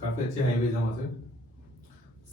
काफी अच्छे हाईवेज है वहां से।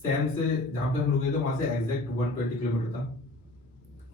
सैम से जहाँ पे हम रुके थे वहां से एग्जैक्ट 120 किलोमीटर था,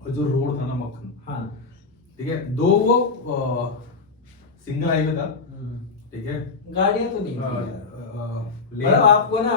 और जो रोड था ना मक्खन, हाँ ठीक है, दो वो सिंगल हाईवे था, ठीक है। गाड़ियां तो नहीं थी यार। मतलब आपको ना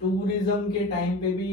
टूरिज्म के टाइम पे भी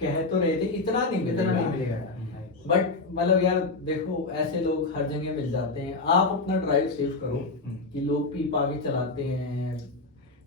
कह तो रहे थे इतना नहीं मिलेगा। बट मतलब यार देखो, ऐसे लोग हर जगह मिल जाते हैं। आप अपना ड्राइव सेफ करो, कि लोग पी पा के चलाते हैं,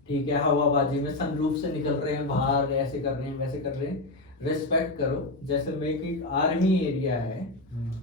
ठीक है, हवाबाजी में सनरूफ से निकल रहे हैं बाहर, ऐसे कर रहे हैं वैसे कर रहे हैं, रिस्पेक्ट करो। जैसलमेर की आर्मी एरिया है,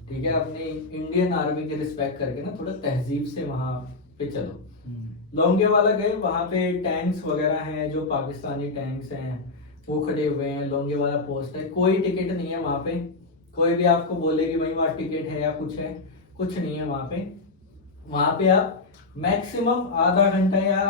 ठीक है, अपने इंडियन आर्मी के रिस्पेक्ट करके ना थोड़ा तहजीब से वहां पे चलो। लोंगे वाला गए, वहां पे टैंक्स वगैरह हैं, जो पाकिस्तानी टैंक्स हैं वो खड़े हुए हैं। लोंगे वाला पोस्ट है, कोई टिकट नहीं है वहां पे। कोई भी आपको बोले कि भाई वहाँ टिकट है या कुछ है, कुछ नहीं है वहां पे। वहां पे आप मैक्सिमम आधा घंटा या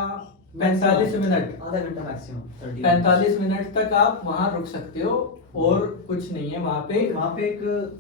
45 मिनट, आधा घंटा मैक्सिमम 45 मिनट तक आप वहां रुक सकते हो, और कुछ नहीं है वहां पे। वहाँ पे एक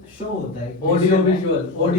शो होता है, ऑडियो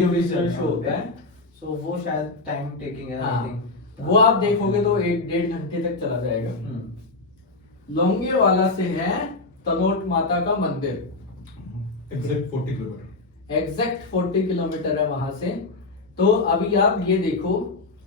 विजुअल शो होता है, सो वो शायद टाइम टेकिंग है। हाँ, वो आप देखोगे तो 1-1.5 घंटे तक चला जाएगा। लोंगे वाला से है तनोट माता का मंदिर, एग्जैक्ट 40 किलोमीटर। एग्जैक्ट 40 किलोमीटर है वहां से। तो अभी आप ये देखो,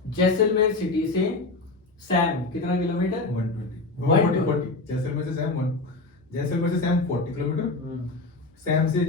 जैसलमेर सिटी से सैम कितना किलोमीटर? 120। जैसलमेर से सैम 40 किलोमीटर, सैम से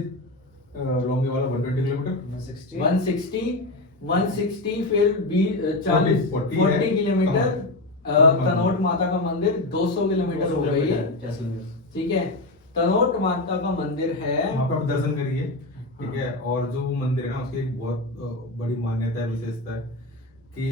लोंगे वाला 120 किलोमीटर, 160 फिर 40 किलोमीटर। तनोट माता का मंदिर 200 किलोमीटर हो गई है, ठीक है। तनोट माता का मंदिर है, वहाँ पे आप दर्शन करिए, ठीक है। और जो वो मंदिर है ना, उसकी एक बहुत बड़ी मान्यता है, विशेषता है कि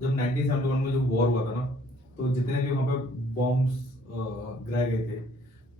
जब 1971 में जो वॉर हुआ था ना, तो जितने भी वहाँ पे बॉम्ब्स गिराए गए थे,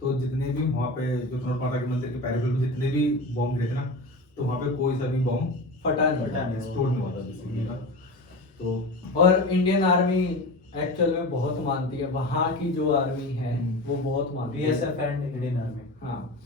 तो जितने भी वहाँ पे जो तनोट माता के मंदिर के पैरिफेरल में जितने भी बॉम्ब गिरे थे ना, तो वहाँ पे कोई सा भी बॉम्ब फटा नहीं, एक्सप्लोड नहीं हुआ था बेसिकली। तो तो और इंडियन आर्मी एक्चुअल में बहुत मानती है, वहाँ की जो आर्मी है वो बहुत मानती है। BSF and Indian army. हाँ,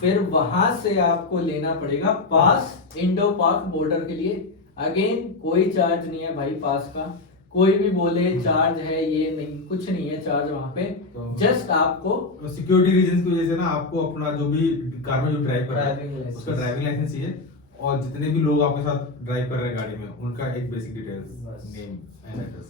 फिर वहां से आपको लेना पड़ेगा पास इंडो पाक बॉर्डर के लिए। अगेन कोई चार्ज नहीं है भाई पास का, कोई भी बोले चार्ज है, ये नहीं, कुछ नहीं है चार्ज वहां पे। तो- जस्ट आपको सिक्योरिटी रीजन की वजह से ना आपको अपना जो भी कार में जो ड्राइव कर रहा Driving है license। उसका ड्राइविंग लाइसेंस चाहिए, और जितने भी लोग आपके साथ ड्राइव कर रहे हैं गाड़ी में उनका एक बेसिक डिटेल्स, बस। Name and address.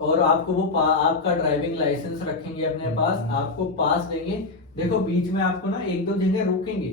और आपको वो आपका ड्राइविंग लाइसेंस रखेंगे अपने पास, आपको पास देंगे। देखो बीच में आपको ना एक दो जगह रोकेंगे,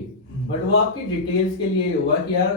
बट वो आपकी डिटेल्स के लिए होगा कि यार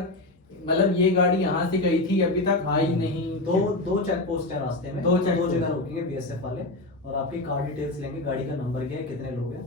मतलब ये गाड़ी यहाँ से गई थी अभी तक आई नहीं। दो चेक पोस्ट है रास्ते में, दो check दो post। जगह रोकेंगे बीएसएफ वाले, और आपकी कार डिटेल्स लेंगे, गाड़ी का नंबर क्या है, कितने लोग हैं,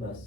बस,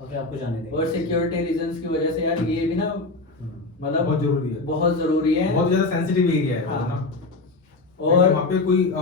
और फिर आपको जाने देंगे। और सिक्योरिटी रीजंस की वजह से यार ये भी ना मतलब बहुत जरूरी है, बहुत जरूरी है। बहुत ज्यादा सेंसिटिव एरिया है हाँ। वो ना। और वहाँ पे कोई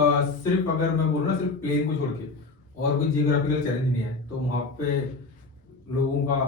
सिर्फ अगर मैं बोलूँ ना, सिर्फ प्लेन को छोड़ के और कोई जियोग्राफिकल चैलेंज नहीं है, तो वहाँ पे लोगों का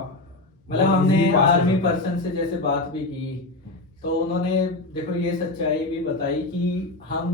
मतलब बहुत हमने easily pass हो आर्मी सकता है। पर्सन से जैसे बात भी की, तो उन्होंने देखो ये सच्चाई भी बताई कि हम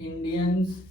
इंडियंस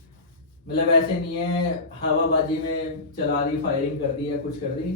मतलब ऐसे नहीं है हवाबाजी में चला दी, फायरिंग कर दी या कुछ कर दी।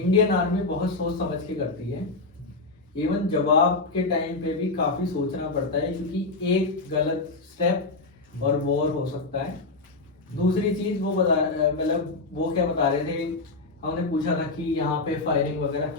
इंडियन आर्मी बहुत सोच समझ के करती है। इवन जवाब के टाइम पे भी काफी सोचना पड़ता है, क्योंकि एक गलत स्टेप और वॉर हो सकता है। दूसरी चीज वो बता मतलब वो क्या बता रहे थे, हमने पूछा था कि यहाँ पे फायरिंग वगैरह,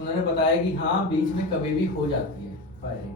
उन्होंने बताया कि हाँ बीच में कभी भी हो जाती है फायरिंग।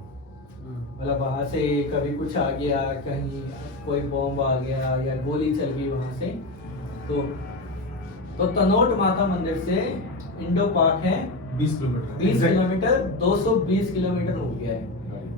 मतलब वहां से कभी कुछ आ गया, कहीं कोई बॉम्ब आ गया या गोली चल गई वहां से। तो तनोट माता मंदिर से इंडो पाक है 20 किलोमीटर 20 किलोमीटर, 220 किलोमीटर हो गया है।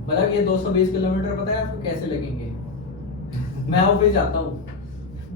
मतलब ये 220 किलोमीटर पता है आपको कैसे लगेंगे? मैं ऑफिस जाता हूँ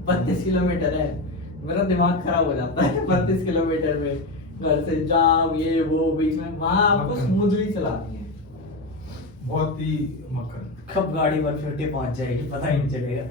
32 किलोमीटर है, मेरा दिमाग खराब हो जाता है 32 किलोमीटर में, घर से जाम ये वो बीच में, वहां आपको स्मूथली चलानी है। बहुत ही मक्खन। कब गाड़ी 150 पहुंच जाएगी पता ही नहीं चलेगा।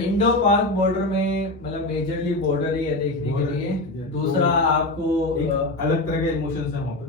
इंडो पाक बॉर्डर में मतलब मेजरली बॉर्डर ही है देखने के लिए। दूसरा आपको एक अलग तरह के इमोशंस हैं वहाँ पे,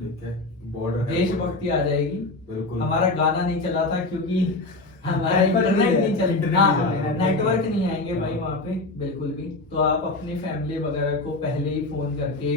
ठीक है, बॉर्डर है, देशभक्ति आ जाएगी। बिल्कुल। हमारा गाना नहीं चला था क्योंकि हमारा नेटवर्क इंटरनेट नहीं नहीं है, चल इंटरनेट हाँ, नहीं चलेगा। नेटवर्क नहीं आएंगे भाई वहाँ पे बिल्कुल भी। तो आप अपनी फैमिली वगैरह को पहले ही फोन करके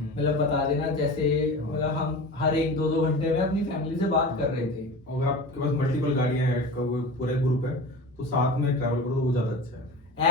मतलब बता देना, जैसे मतलब हम हर एक दो घंटे में अपनी फैमिली से बात कर रहे थे। अगर आपके पास मल्टीपल गाड़ियां हैं, का कोई पूरा ग्रुप है, तो साथ में ट्रैवल करो तो वो ज्यादा अच्छा है।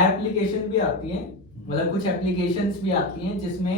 एप्लीकेशन भी आती है, मतलब कुछ एप्लीकेशंस भी आती हैं जिसमें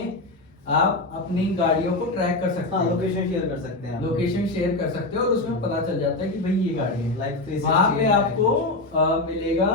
आप अपनी गाड़ियों को ट्रैक कर सकते हाँ, हैं, लोकेशन शेयर कर सकते हैं आप। लोकेशन शेयर कर सकते हो और उसमें पता चल जाता है कि भाई ये गाड़ी है। Like 360 वहाँ पे है। आपको मिलेगा,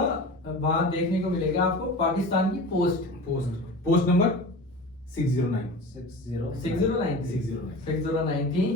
वहाँ देखने को मिलेगा आपको पाकिस्तान की पोस्ट नंबर 609 609 थी।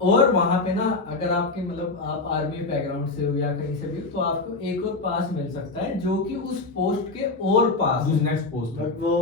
और वहां पे ना अगर आपके मतलब आप आर्मी बैकग्राउंड से हो या कहीं से भी हो, तो आपको एक और पास मिल सकता है जो कि उस पोस्ट के और पास है। नेक्स्ट पोस्ट बट वो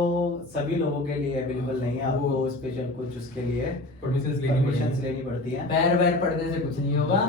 सभी लोगों के लिए अवेलेबल नहीं है, आपको स्पेशल कुछ उसके लिए परमिशंस परमिशंस लेनी पड़ती है। पैर वैर पड़ने से कुछ नहीं होगा।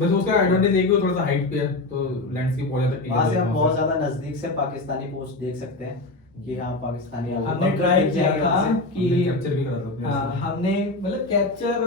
बस उसका एडवांटेज एक ही थोड़ा सा हाइट पे है, तो लैंडस्केप बहुत ज्यादा वहाँ से clear आप है बहुत वहाँ ज्यादा नजदीक से पाकिस्तानी पोस्ट देख सकते हैं कि हाँ पाकिस्तानी हमने ट्राई किया था कि हमने कैप्चर भी करा था अपने हाँ, से। हमने मतलब कैप्चर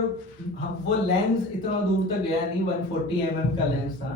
हम वो लेंस इतना दूर तक गया नहीं, 140 mm का लेंस था।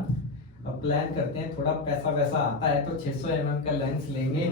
अब प्लान करते हैं, थोड़ा पैसा वैसा आता है तो 600 mm का लेंस लेंगे,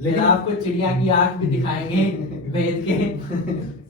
लेकिन आपको चिड़िया की आंख भी दिखाएंगे भेज के।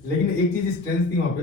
लेकिन एक चीज स्ट्रेंथ थी वहाँ पे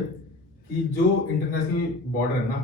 कि जो इंटरनेशनल बॉर्डर है ना,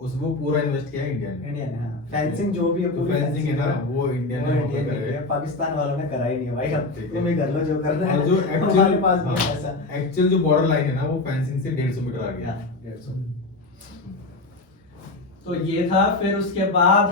उस वो पूरा इन्वेस्ट किया है इंडिया ने। इंडियन है, फेंसिंग जो भी है तो फेंसिंग है ना, वो इंडिया ने इंडियन करा है। है, पाकिस्तान वालों ने करा ही नहीं है भाई। अब ठीक है। तुम ही कर लो जो करना है, और जो हमारे पास नहीं है पैसा। एक्चुअल जो बॉर्डर लाइन है ना, वो फेंसिंग से 150 मीटर आ गया। 150। तो ये था। फिर उसके बाद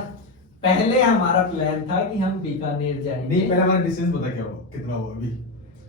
पहले हमारा प्लान था कि हम बीकानेर जाएंगे। नहीं, पहले हमारा डिस्टेंस पता क्या हुआ, कितना हुआ अभी?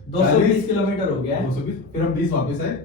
220 किलोमीटर हो गया है। 220, फिर हम 20 वापस आए,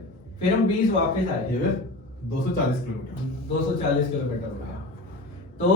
फिर हम 20 वापस आए, ये फिर 240 किलोमीटर। 240 किलोमीटर हो गया। तो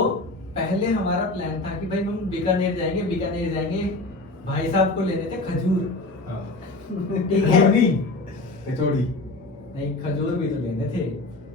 पहले हमारा प्लान था कि भाई हम बीकानेर जाएंगे, बीकानेर जाएंगे, भाई साहब को लेने थे खजूर। ठीक है, नहीं, कचौड़ी। नहीं खजूर भी तो लेने थे,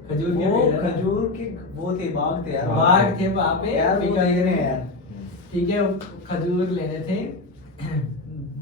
खजूर के वो पेड़ है ना। खजूर के वो थे, बाग थे यार, बाग थे वहाँ पे यार, वो बीकानेर लेने में। हैं यार। ठीक है, खजूर लेने थे।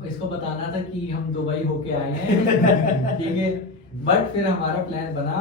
इसको बताना था कि हम दुबई होके आए हैं। ठीक है, बट फिर हमारा प्लान बना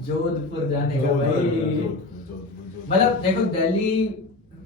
जोधपुर जाने का भाई। मतलब देखो दिल्ली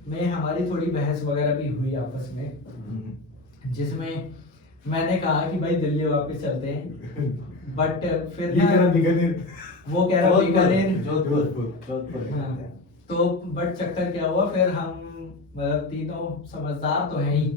में हमारी थोड़ी बहस वगैरह भी हुई आपस में, जिसमें मैंने कहा कि भाई दिल्ली वापस चलते हैं, बट फिर ये ना कह रहा बीकानेर, वो कह रहा बीकानेर। जोधपुर हाँ, तो बट चक्कर क्या हुआ, फिर हम मतलब तीनों समझदार तो हैं ही,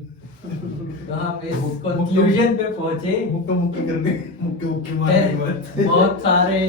तो हम इस कंक्लूजन पे पहुंचे, मुक्के करने, मुक्के मारने के बाद बहुत सारे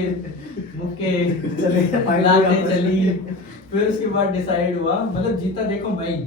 मुक्के चले, लाते चली, फिर उसके बाद डिसाइड हुआ, मतलब जीता देखो मैं ही,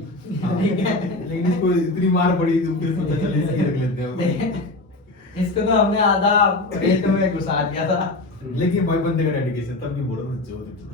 ठीक है। लेकिन इसको इतनी मार पड़ी तो फिर सोचा चले इसकी रख लेते हैं। इसको तो हमने आधा रेत में घुसा दिया था, लेकिन भाई बंदे का डेडिकेशन तब भी बोला था जोधपुर।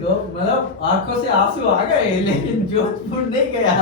तो मतलब आंखों से आंसू आ गए, लेकिन जोधपुर नहीं गया।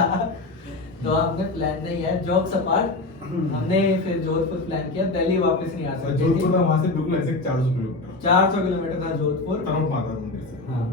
तो हमने प्लान नहीं है, जोक्स अपार्ट, हमने फिर जोधपुर प्लान किया, दिल्ली वापस नहीं आ और सकते जोधपुर थे। का वहां से बिल्कुल एग्जैक्ट 400 किलोमीटर 400 किलोमीटर था जोधपुर। तरफ माता मंदिर से हाँ,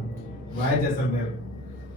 वाया जैसलमेर।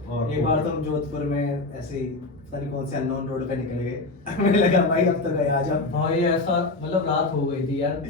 और एक बार तो हम जोधपुर में ऐसे ही पता नहीं कौन से अननोन रोड पे निकल गए। हमें लगा भाई अब तो गए आज हम। भाई ऐसा मतलब रात हो गई थी यार,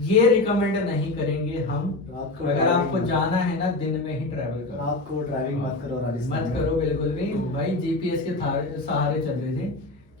ये रिकमेंड नहीं करेंगे हम। रात को अगर driving आपको मत- जाना है ना, दिन में ही ट्रैवल करो, रात को ड्राइविंग मत करो राजस्थान मत में। करो बिल्कुल भी। भाई जीपीएस के सहारे चल रहे थे,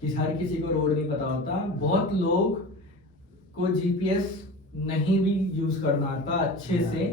कि हर किसी को रोड नहीं पता होता, बहुत लोग को जीपीएस नहीं भी यूज करना आता अच्छे से,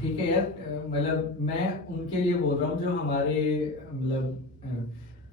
ठीक है यार। मतलब मैं उनके लिए बोल रहा हूँ जो हमारे मतलब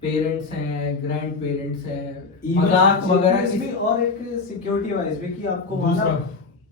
पेरेंट्स हैं, ग्रैंड पेरेंट्स हैं, Even मजाक वगैरह GPS भी, किसी- और एक सिक्योरिटी वाइज भी कि आपको वहाँ दूसरा।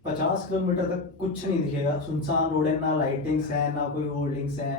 50 किलोमीटर तक कुछ नहीं दिखेगा, सुनसान रोड है, ना लाइटिंग्स है, ना कोई होर्डिंग्स है,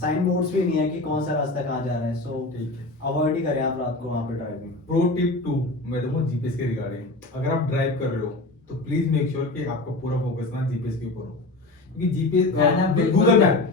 साइन बोर्ड्स भी नहीं है कि कौन सा रास्ता कहाँ जा रहा है। सो ठीक है। अवॉइड ही करें आप रात को वहाँ पे ड्राइविंग। प्रो टिप 2 मैं दूंगा जीपीएस के रिगार्डिंग। अगर आप ड्राइव कर रहे हो तो प्लीज मेक श्योर कि आपका पूरा फोकस ना जीपीएस के ऊपर हो, क्योंकि जीपीएस है ना, बिल्कुल गूगल मैप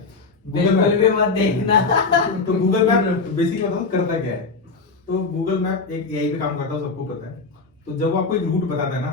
बिल्कुल भी मत देखना। तो गूगल मैप बेसिकली बताऊं करता क्या है। तो गूगल मैप एक एआई पे काम करता है, सबको पता है। तो जब वो आपको एक रूट बताता है ना,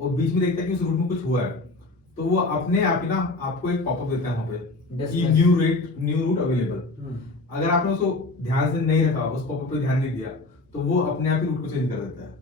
और बीच में देखता है कि उस रूट में कुछ हुआ है, तो वो अपने आप ही ना आपको एक पॉपअप देता है वहां पे कि न्यू रूट अवेलेबल। अगर आपने उसको ध्यान से नहीं रखा, उस पॉपअप पे ध्यान नहीं दिया, तो वो अपने आप ही रूट को चेंज कर देता है।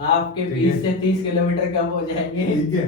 आपके ठीक है। 20 से 30 किलोमीटर कम हो जाएंगे। ठीक है,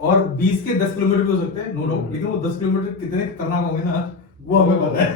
और 20 के 10 किलोमीटर भी हो सकते हैं, नो डाउट, लेकिन वो 10 किलोमीटर कितने खतरनाक होंगे ना, वो हमें पता है।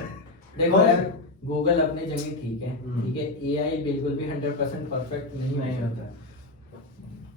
देखो यार, गूगल अपनी जगह ठीक है, हम्म। ठीक है, एआई बिल्कुल भी 100% परफेक्ट नहीं नहीं होता। होता है।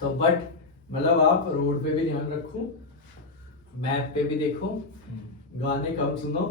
तो बट मतलब आप रोड पे भी ध्यान रखो, मैप पे भी देखो, गाने कम सुनो,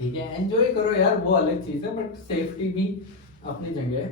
ठीक है, एंजॉय करो यार, वो अलग चीज है, बट सेफ्टी भी अपनी जगह है।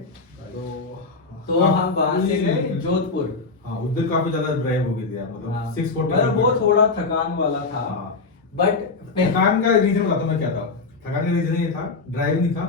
तो हम वहां से गए जोधपुर। हाँ, उधर काफी ज्यादा ड्राइव हो गई थी यार, हाँ, मतलब 640 मतलब वो थोड़ा थकान वाला था, हाँ। बट थकान का रीजन बताता हूँ मैं क्या था। थकान का रीजन ये था, ड्राइव नहीं था,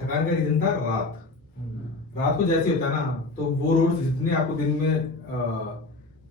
थकान का रीजन था रात। रात को जैसे होता है ना, तो वो रोड जितने आपको दिन में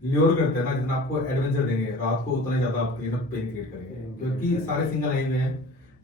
ल्योर करते हैं ना, जितना आपको एडवेंचर देंगे, रात को उतना ज्यादा आपके लिए पेन क्रिएट करेंगे, क्योंकि सारे सिंगल हाईवे हैं,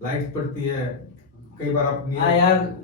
लाइट पड़ती है, कई बार आप हाँ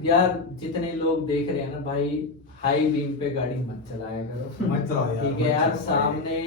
यार जितने लोग देख रहे हैं ना भाई, हाई बीम पे गाड़ी मत चलाया करो, मत चलाओ यार, ठीक है मत यार। चलाओ। सामने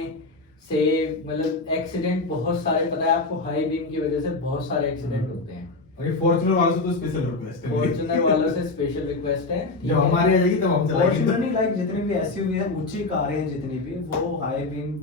से मतलब एक्सीडेंट बहुत सारे, पता है आपको, हाई बीम की वजह से बहुत सारे एक्सीडेंट होते हैं। और ये फॉर्च्यूनर वालों से तो स्पेशल रिक्वेस्ट है, फॉर्च्यूनर वालों से स्पेशल रिक्वेस्ट है, ठीक जब है? हमारी आ जाएगी तब हम फॉर्च्यूनर चलाएंगे। नहीं, लाइक जितनी भी एसयूवी है, ऊंची कारें हैं जितनी भी, वो हाई बीम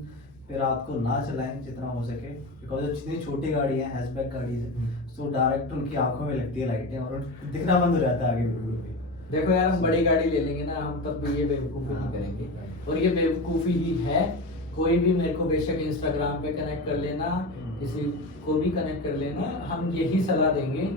पे रात को ना चलाएं जितना हो सके, बिकॉज जितनी छोटी गाड़ी है, हैचबैक गाड़ी है, तो डायरेक्ट उनकी आंखों में लगती है लाइटें और दिखना बंद हो जाता है आगे बिल्कुल भी। देखो यार, हम बड़ी गाड़ी ले लेंगे ना, हम तब भी ये बेवकूफ़ी नहीं करेंगे, और ये बेवकूफ़ी ही है। कोई भी मेरे को बेशक इंस्टाग्राम पे कनेक्ट कर लेना, किसी को भी कनेक्ट कर लेना, हम यही सलाह देंगे।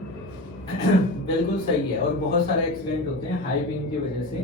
बिल्कुल सही है, और बहुत सारे एक्सीडेंट होते हैं हाई बीम की वजह से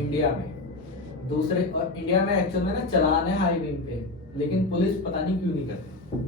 इंडिया में। दूसरे और इंडिया में एक्चुअल में ना चलान है हाई बीम पे, लेकिन पुलिस पता नहीं क्यों नहीं करती।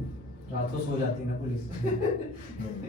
रात को सो जाती है ना पुलिस।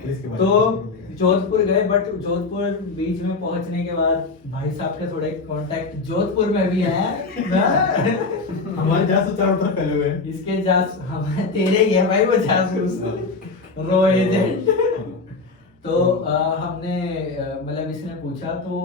इसके बाद तो जोधपुर गए, बट जोधपुर बीच में पहुंचने के बाद भाई साहब के थोड़े कांटेक्ट जोधपुर में भी हैं। हमारे जासूस चारों तरफ फैले हुए हैं। इसके जास हम तेरे ही है भाई वो जासूस, रो एजेंट। तो हमने मतलब इसने पूछा, तो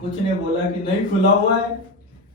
कुछ ने बोला कि नहीं खुला हुआ है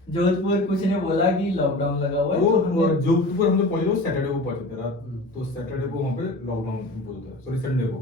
जोधपुर, कुछ ने बोला कि लॉकडाउन लगा हुआ है। तो वो हमने जोधपुर हम लोग पहुंचे, वो सैटरडे को पहुंचे थे रात, तो सैटरडे को वहाँ पे लॉकडाउन बोलते हैं, सॉरी संडे को,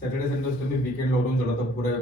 सैटरडे संडे उस टाइम पे वीकेंड लॉकडाउन चला था पूरे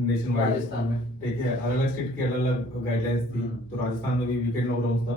नेशन वाइड, राजस्थान में। ठीक है, अलग अलग स्टेट की अलग अलग गाइडलाइंस थी। तो राजस्थान में भी वीकेंड लॉकडाउन था।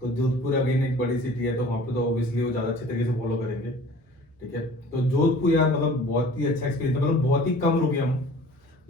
तो जोधपुर अगेन एक बड़ी सिटी है, तो वहाँ पे तो ऑब्वियसली वो ज्यादा अच्छे तरीके से फॉलो करेंगे। ठीक है। तो जोधपुर यार मतलब बहुत ही अच्छा एक्सपीरियंस था, मतलब बहुत ही कम रुके हम,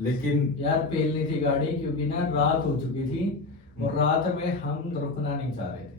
लेकिन यार पेलनी थी गाड़ी क्योंकि ना रात हो चुकी थी और रात में हम रुकना नहीं चाह रहे थे।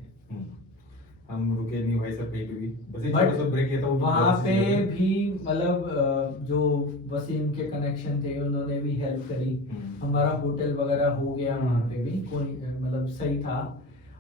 हम रुके नहीं भाई साहब कहीं पे भी, बस एक बट छोटा सा ब्रेक लिया था वो भी वहाँ बहुत सी पे जगह। भी मतलब जो वसीम के कनेक्शन थे उन्होंने भी हेल्प करी। हमारा होटल वगैरह हो गया वहाँ पे भी, कोई मतलब सही था।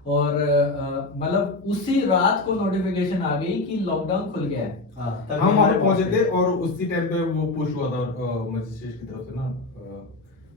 और मतलब उसी रात को नोटिफिकेशन आ गई कि लॉकडाउन खुल गया है। हम वहाँ पे पहुंचे थे और उसी टाइम पे वो पुश हुआ था मजिस्ट्रेट की तरफ से ना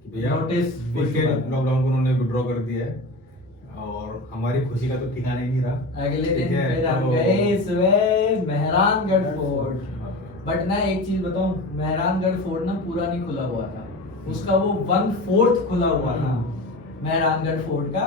कि भैया नोटिस पुश हुआ था। लॉकडाउन को उन्होंने विड्रॉ कर दिया है, और हमारी खुशी का तो ठिकाना ही नहीं रहा। अगले ठीक दिन है, फिर हम तो- गए सुबह मेहरानगढ़ फोर्ट। हाँ। बट ना एक चीज बताऊं, मेहरानगढ़ फोर्ट ना पूरा नहीं खुला हुआ था, उसका वो 1/4 खुला हुआ था मेहरानगढ़ फोर्ट का।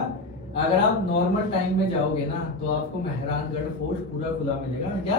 अगर आप नॉर्मल टाइम में जाओगे ना तो आपको मेहरानगढ़ फोर्ट पूरा खुला मिलेगा, या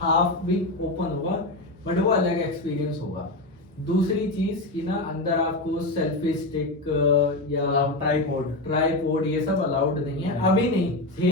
हाफ भी ओपन होगा, बट वो अलग एक्सपीरियंस होगा। दूसरी चीज कि ना अंदर आपको सेल्फी स्टिक या ट्राईपोड ये सब अलाउड नहीं है, अभी नहीं थे,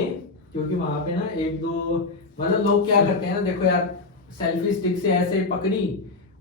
क्योंकि वहां पे ना एक दो मतलब लोग क्या करते हैं ना, देखो यार सेल्फी स्टिक से ऐसे पकड़ी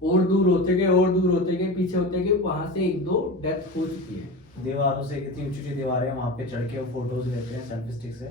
और दूर होते गए और दूर होते गए, पीछे होते गए, वहां से एक दो डेथ हो चुकी है। दीवारों से कितनी ऊंची ऊंची दीवारें हैं, वहां पे चढ़ के वो फोटोज लेते हैं सेल्फी स्टिक से,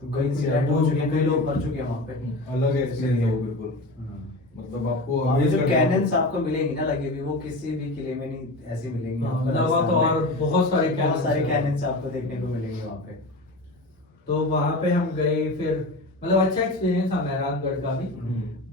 तो कई इंसिडेंट हो चुके हैं, कई लोग मर चुके हैं वहां पे। अलग एक्सपीरियंस है वो बिल्कुल, मतलब आपको वहाँ पे जो amazed कैनन्स आपको मिलेंगी ना लगी हुई, वो किसी भी किले में नहीं ऐसी मिलेंगी हाँ, आपको लगा तो राजस्थान और में। बहुत सारे बहुत सारे cannons हैं। कैनन्स आपको देखने को मिलेंगे वहाँ पे। तो वहां पे हम गए, फिर मतलब अच्छा एक्सपीरियंस था मेहरानगढ़ का भी।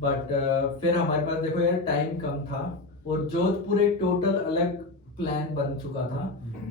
बट फिर हमारे पास देखो यार टाइम कम था और जोधपुर एक टोटल अलग प्लान बन चुका था।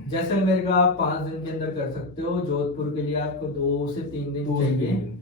जैसलमेर का आप 5 दिन के अंदर कर सकते हो, जोधपुर के लिए आपको 2 से 3 दिन चाहिए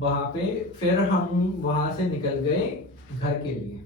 वहां पे। फिर हम वहां से निकल गए घर के लिए,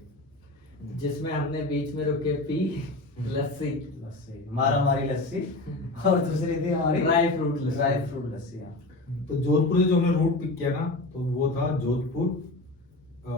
जिसमें हमने बीच में रुके पी लस्सी मारा हमारी लस्सी और दूसरी थी हमारी ड्राई फ्रूट लस्सी। हाँ। तो जोधपुर से जो हमने रूट पिक किया ना, तो वो था जोधपुर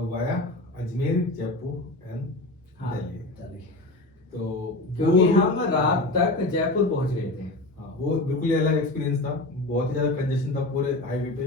वाया अजमेर, जयपुर एंड हाँ, दिल्ली। तो क्योंकि वो- हम रात तक जयपुर पहुंच गए थे। हाँ, वो बिल्कुल ही अलग एक्सपीरियंस था, बहुत ही ज्यादा कंजेशन था पूरे हाईवे पे।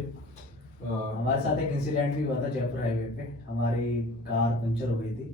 हमारे साथ एक इंसिडेंट भी हुआ था जयपुर हाईवे पे, हमारी कार पंचर हो गई थी।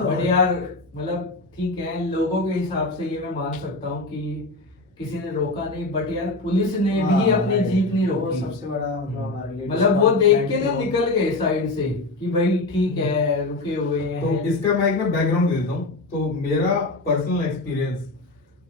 बट यार मतलब ठीक है, लोगों के हिसाब से ये मैं मान सकता हूँ कि किसी ने रोका नहीं, बट यार पुलिस ने भी हाँ, अपनी जीप नहीं वो रोकी। सबसे बड़ा मतलब हमारे लिए मतलब वो देख के ना निकल गए साइड से कि भाई ठीक है रुके हुए तो हैं। इसका मैं एक ना बैकग्राउंड दे देता हूँ। तो मेरा personal experience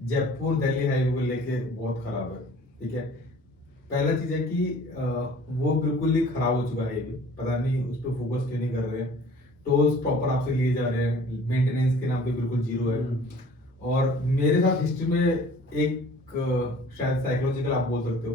Jaipur Delhi highway को लेके बहुत खराब है, ठीक है। पहला चीज है कि वो बिल्कुल ही खराब हो चुका है हाईवे, पता नहीं उस पर फोकस क्यों नहीं कर रहे हैं। टोल्स प्रॉपर आपसे लिए जा रहे हैं, मेंटेनेंस के नाम पे बिल्कुल जीरो है। और मेरे साथ हिस्ट्री में एक शायद साइकोलॉजिकल आप बोल सकते हो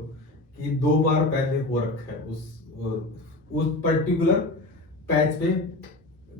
कि 2 बार पहले हो रखा है उस पर्टिकुलर पैच पे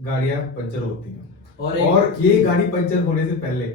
गाड़ियां पंचर होती हैं। और ये गाड़ी पंचर होने से पहले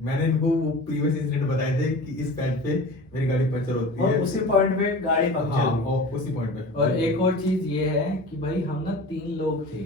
मैंने इनको वो प्रीवियस इंसिडेंट बताए थे कि इस पैच पे मेरी गाड़ी पंचर होती है, और उसी पॉइंट पे गाड़ी पंचर हाँ, हुई। और उसी पॉइंट पे। और एक और चीज ये है कि भाई हम ना 3 लोग थे,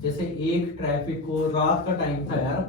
जैसे एक ट्रैफिक को रात का टाइम था यार,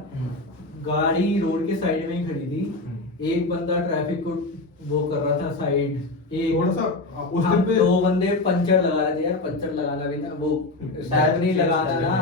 गाड़ी रोड के साइड में ही खड़ी थी, एक बंदा ट्रैफिक को वो कर रहा था साइड, एक थोड़ा सा उस हम टाइम पे 2 बंदे पंचर लगा रहे थे यार। पंचर लगाना भी ना वो शायद नहीं लगाना ना,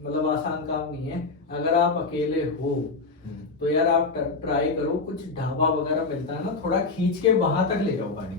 मतलब आसान काम नहीं है। अगर आप अकेले हो तो यार आप ट्राई करो, कुछ ढाबा वगैरह मिलता है ना, थोड़ा खींच के वहां तक ले जाओ गाड़ी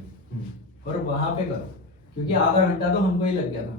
और वहां पे करो, क्योंकि आधा घंटा तो हमको ही लग गया था।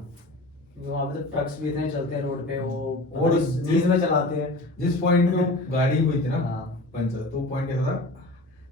वहाँ पे तो ट्रक्स भी इतने चलते हैं रोड पे, वो और जीज में चलाते हैं। जिस पॉइंट पे गाड़ी हुई थी ना हाँ। पंचर, तो वो पॉइंट कैसा था,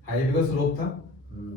हाईवे का स्लोप था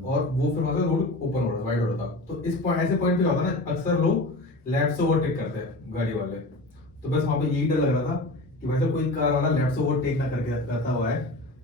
और वो फिर वहां से रोड ओपन हो रहा था, वाइड हो रहा था। तो इस पॉइंट ऐसे पॉइंट पे क्या होता है ना, अक्सर लोग लेफ्ट से ओवरटेक करते हैं गाड़ी वाले। तो बस वहां पे यही डर लग रहा था कि भाई साहब कोई कार वाला लेफ्ट से ओवरटेक ना करके करता हुआ है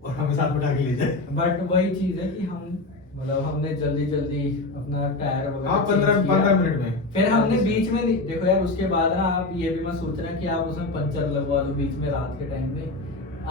और हमें साथ में उठा के ले जाए। बट वही चीज है कि हम मतलब हमने जल्दी जल्दी अपना टायर वगैरह हाँ, 15 मिनट में। फिर हमने बीच में देखो यार, उसके बाद ना आप ये भी मत सोच रहे कि आप उसमें पंचर लगवा दो बीच में रात के टाइम में।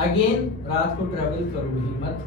अगेन रात को ट्रेवल करो ही मत,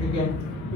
ठीक है,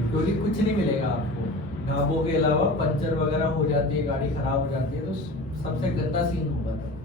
क्योंकि कुछ नहीं मिलेगा आपको। ढाबों के अलावा पंचर वगैरह हो जाती है, गाड़ी खराब हो जाती है, तो सबसे गंदा सीन होगा तब।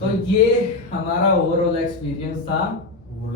तो ये हमारा ओवरऑल एक्सपीरियंस था।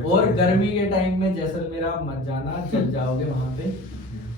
और गर्मी के टाइम में जैसलमेर आप मत जाना, चल जाओगे वहां पे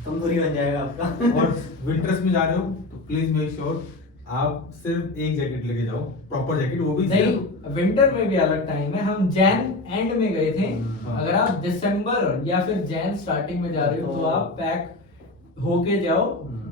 तंदूरी बन जाएगा आपका। और विंटर्स में जा रहे हो तो प्लीज मेक श्योर आप सिर्फ एक जैकेट लेके जाओ, प्रॉपर जैकेट, वो भी नहीं, विंटर में भी अलग टाइम है। हम जैन एंड में गए थे। हाँ। अगर आप दिसंबर या फिर जैन स्टार्टिंग में जा रहे हो तो आप पैक होके जाओ।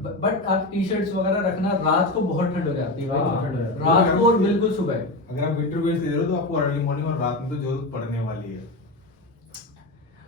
बट आप टी शर्ट्स वगैरह रखना, रात को बहुत ठंड हो जाती है भाई। हाँ, ठंड हो जाती है। रात को और बिल्कुल सुबह। अगर आप विंटर वेयर से ले रहे हो तो आपको अर्ली मॉर्निंग और रात में तो जरूरत पड़ने वाली है।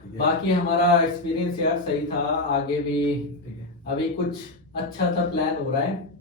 ठीक है? बाकी हमारा एक्सपीरियंस यार सही था। आगे भी ठीक है। अभी कुछ अच्छा सा प्लान हो रहा है।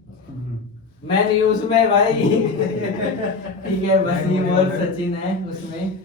मैं नहीं हूँ उसमें भाई। ठीक है, वसीम और सचिन है उसमें।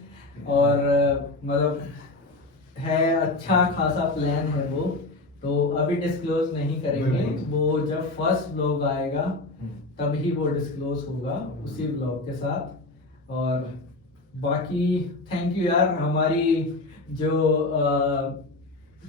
और मतलब है अच्छा खासा प्लान है वो, तो अभी डिस्क्लोज नहीं करेंगे। वो जब फर्स्ट ब्लॉग आएगा तभी वो डिस्क्लोज होगा उसी ब्लॉग के साथ। और बाकी थैंक यू यार, हमारी जो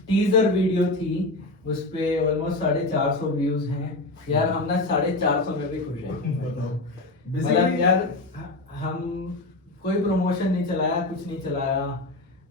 टीजर वीडियो थी उस पे ऑलमोस्ट 450 व्यूज हैं यार। हम ना 450 में भी खुश हैं। मतलब यार हम कोई प्रमोशन नहीं चलाया, कुछ नहीं चलाया।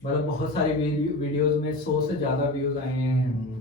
मतलब बहुत सारी वीडियोस में 100 से ज्यादा व्यूज आए हैं।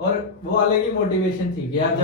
और वो अलग ही मोटिवेशन थी यार,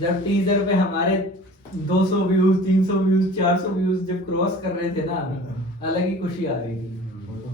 जब टीजर पे हमारे 200 व्यूज, 300 व्यूज, 400 व्यूज जब क्रॉस कर रहे थे ना, अलग ही खुशी आ रही थी।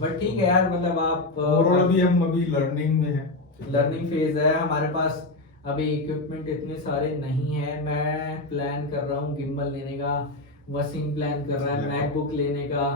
बट ठीक है यार, मतलब आप ओवरऑल अभी हम लर्निंग में हैं। लर्निंग फेज है हमारे पास। अभी इक्विपमेंट इतने सारे नहीं है। मैं प्लान कर रहा हूँ गिम्बल लेने का, वसीम प्लान कर रहा है मैकबुक लेने का,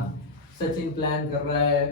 सचिन प्लान कर रहा है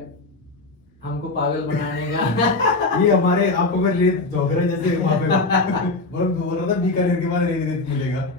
हमको पागल बनाने का। ये हमारे आपको मैं रेत जोगरा जैसे वहां पे बोल रहा था बीकानेर के बाद रेत मिलेगा।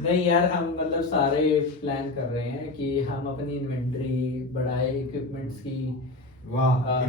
नहीं यार, हम मतलब सारे प्लान कर रहे हैं कि हम अपनी इन्वेंटरी बढ़ाए इक्विपमेंट्स की। वाह,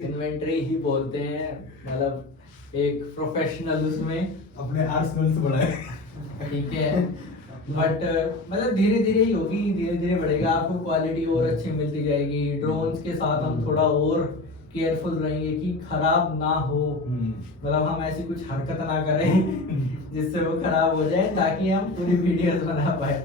इन्वेंटरी ही बोलते हैं, मतलब एक प्रोफेशनल उसमें अपने आर्सेनल से बढ़ाए। ठीक है। बट मतलब धीरे धीरे ही होगी, धीरे धीरे बढ़ेगा। आपको क्वालिटी और अच्छी मिलती जाएगी। ड्रोन्स के साथ हम थोड़ा और केयरफुल रहेंगे कि खराब ना हो। मतलब हम ऐसी कुछ हरकत ना करें जिससे वो खराब हो जाए, ताकि हम पूरी वीडियोस बना पाए।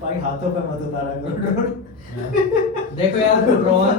भाई हाथों पे मत उतारा करो। देखो यार, ड्रोन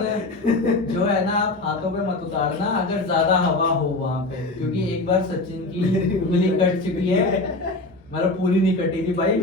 जो है ना, आप हाथों पे मत उतारना अगर ज्यादा हवा हो वहां पे, क्योंकि एक बार सचिन की उंगली कट चुकी है। मतलब पूरी नहीं कटी थी भाई,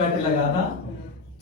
कट लगा था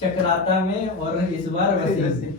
चक्राता में। और इस बार वसीम से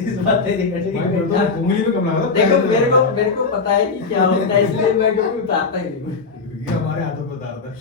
इस बात तेरी कटी उंगली में कम लगा था। देखो मेरे को पता है कि क्या होता है, इसलिए मैं कभी उतारता ही नहीं हूँ। ये हमारे हाथों पे उतारता है,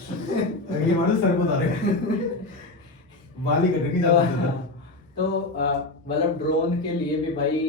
अगली बार सर पे उतारेगा। वाली कटेंगे ज्यादा। तो मतलब ड्रोन के लिए भी भाई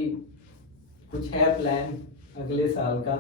कुछ है प्लान अगले साल का।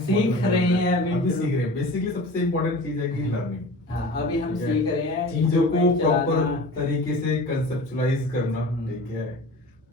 सीख रहे हैं अभी सीख रहे हैं। बेसिकली सबसे इम्पोर्टेंट चीज है कि लर्निंग। हाँ, अभी हम सीख रहे हैं चीजों को equipment प्रॉपर चलाना। तरीके से कंसेप्चुअलाइज करना। ठीक है,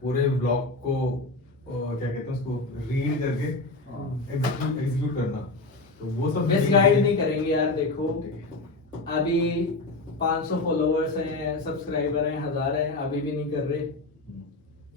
पूरे ब्लॉग को क्या कहते हैं उसको रीड करके एग्जीक्यूट करना, तो वो सब मिस गाइड नहीं करेंगे यार। देखो अभी 500 फॉलोवर्स हैं, सब्सक्राइबर हैं, 1000 हैं, अभी भी नहीं कर रहे।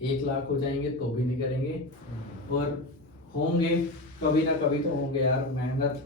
1 लाख हो जाएंगे तो भी नहीं करेंगे। और होंगे कभी ना कभी तो होंगे यार। मेहनत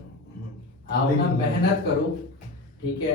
आओ ना, मेहनत करो। ठीक है,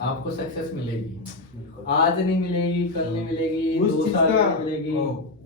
आपको सक्सेस मिलेगी। आज नहीं मिलेगी, कल नहीं मिलेगी, 2 साल में मिलेगी।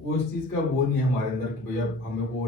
उस चीज का वो नहीं है हमारे अंदर कि भैया हमें वो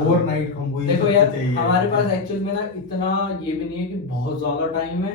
ओवरनाइट हम वही देखो यार, चाहिए। हमारे पास एक्चुअल में ना इतना ये भी नहीं है कि बहुत ज्यादा टाइम है,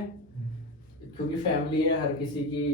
क्योंकि फैमिली है हर किसी की।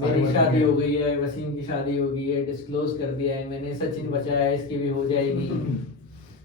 मेरी शादी हो गई है, वसीम की शादी हो गई है, डिस्क्लोज कर दिया है मैंने, सचिन बचा है, इसकी भी हो जाएगी।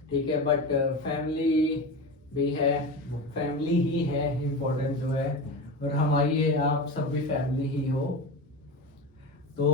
ठीक है, बट फैमिली भी है, फैमिली ही है इम्पोर्टेंट जो है। और हमारी है, आप सब भी फैमिली ही हो। तो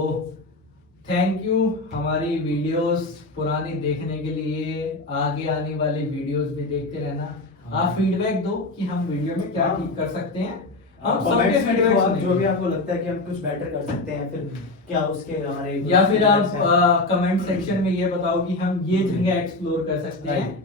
थैंक यू हमारी वीडियोस पुरानी देखने के लिए। आगे आने वाली वीडियोस भी देखते रहना। आप फीडबैक दो कि हम वीडियो में क्या ठीक कर सकते हैं। हम सबके फीडबैक आप जो भी आपको लगता है कि हम कुछ बेटर कर सकते हैं, फिर क्या उसके हमारे या फिर आप कमेंट सेक्शन में ये बताओ कि हम ये जगह एक्सप्लोर कर सकते हैं।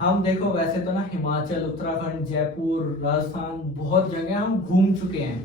हम देखो वैसे तो ना हिमाचल, उत्तराखंड, जयपुर, राजस्थान बहुत जगह हम घूम चुके हैं।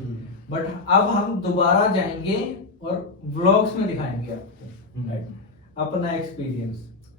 बट अब हम दोबारा जाएंगे और व्लॉग्स में दिखाएंगे आपको अपना एक्सपीरियंस।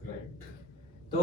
राइट। तो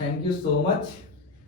थैंक यू सो मच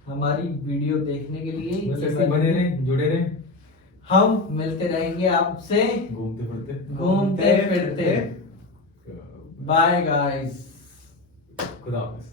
हमारी वीडियो देखने के लिए। बस ऐसे बने रहें, जुड़े रहें। हम मिलते रहेंगे आपसे घूमते फिरते। Bye guys. खुदा हाफिज।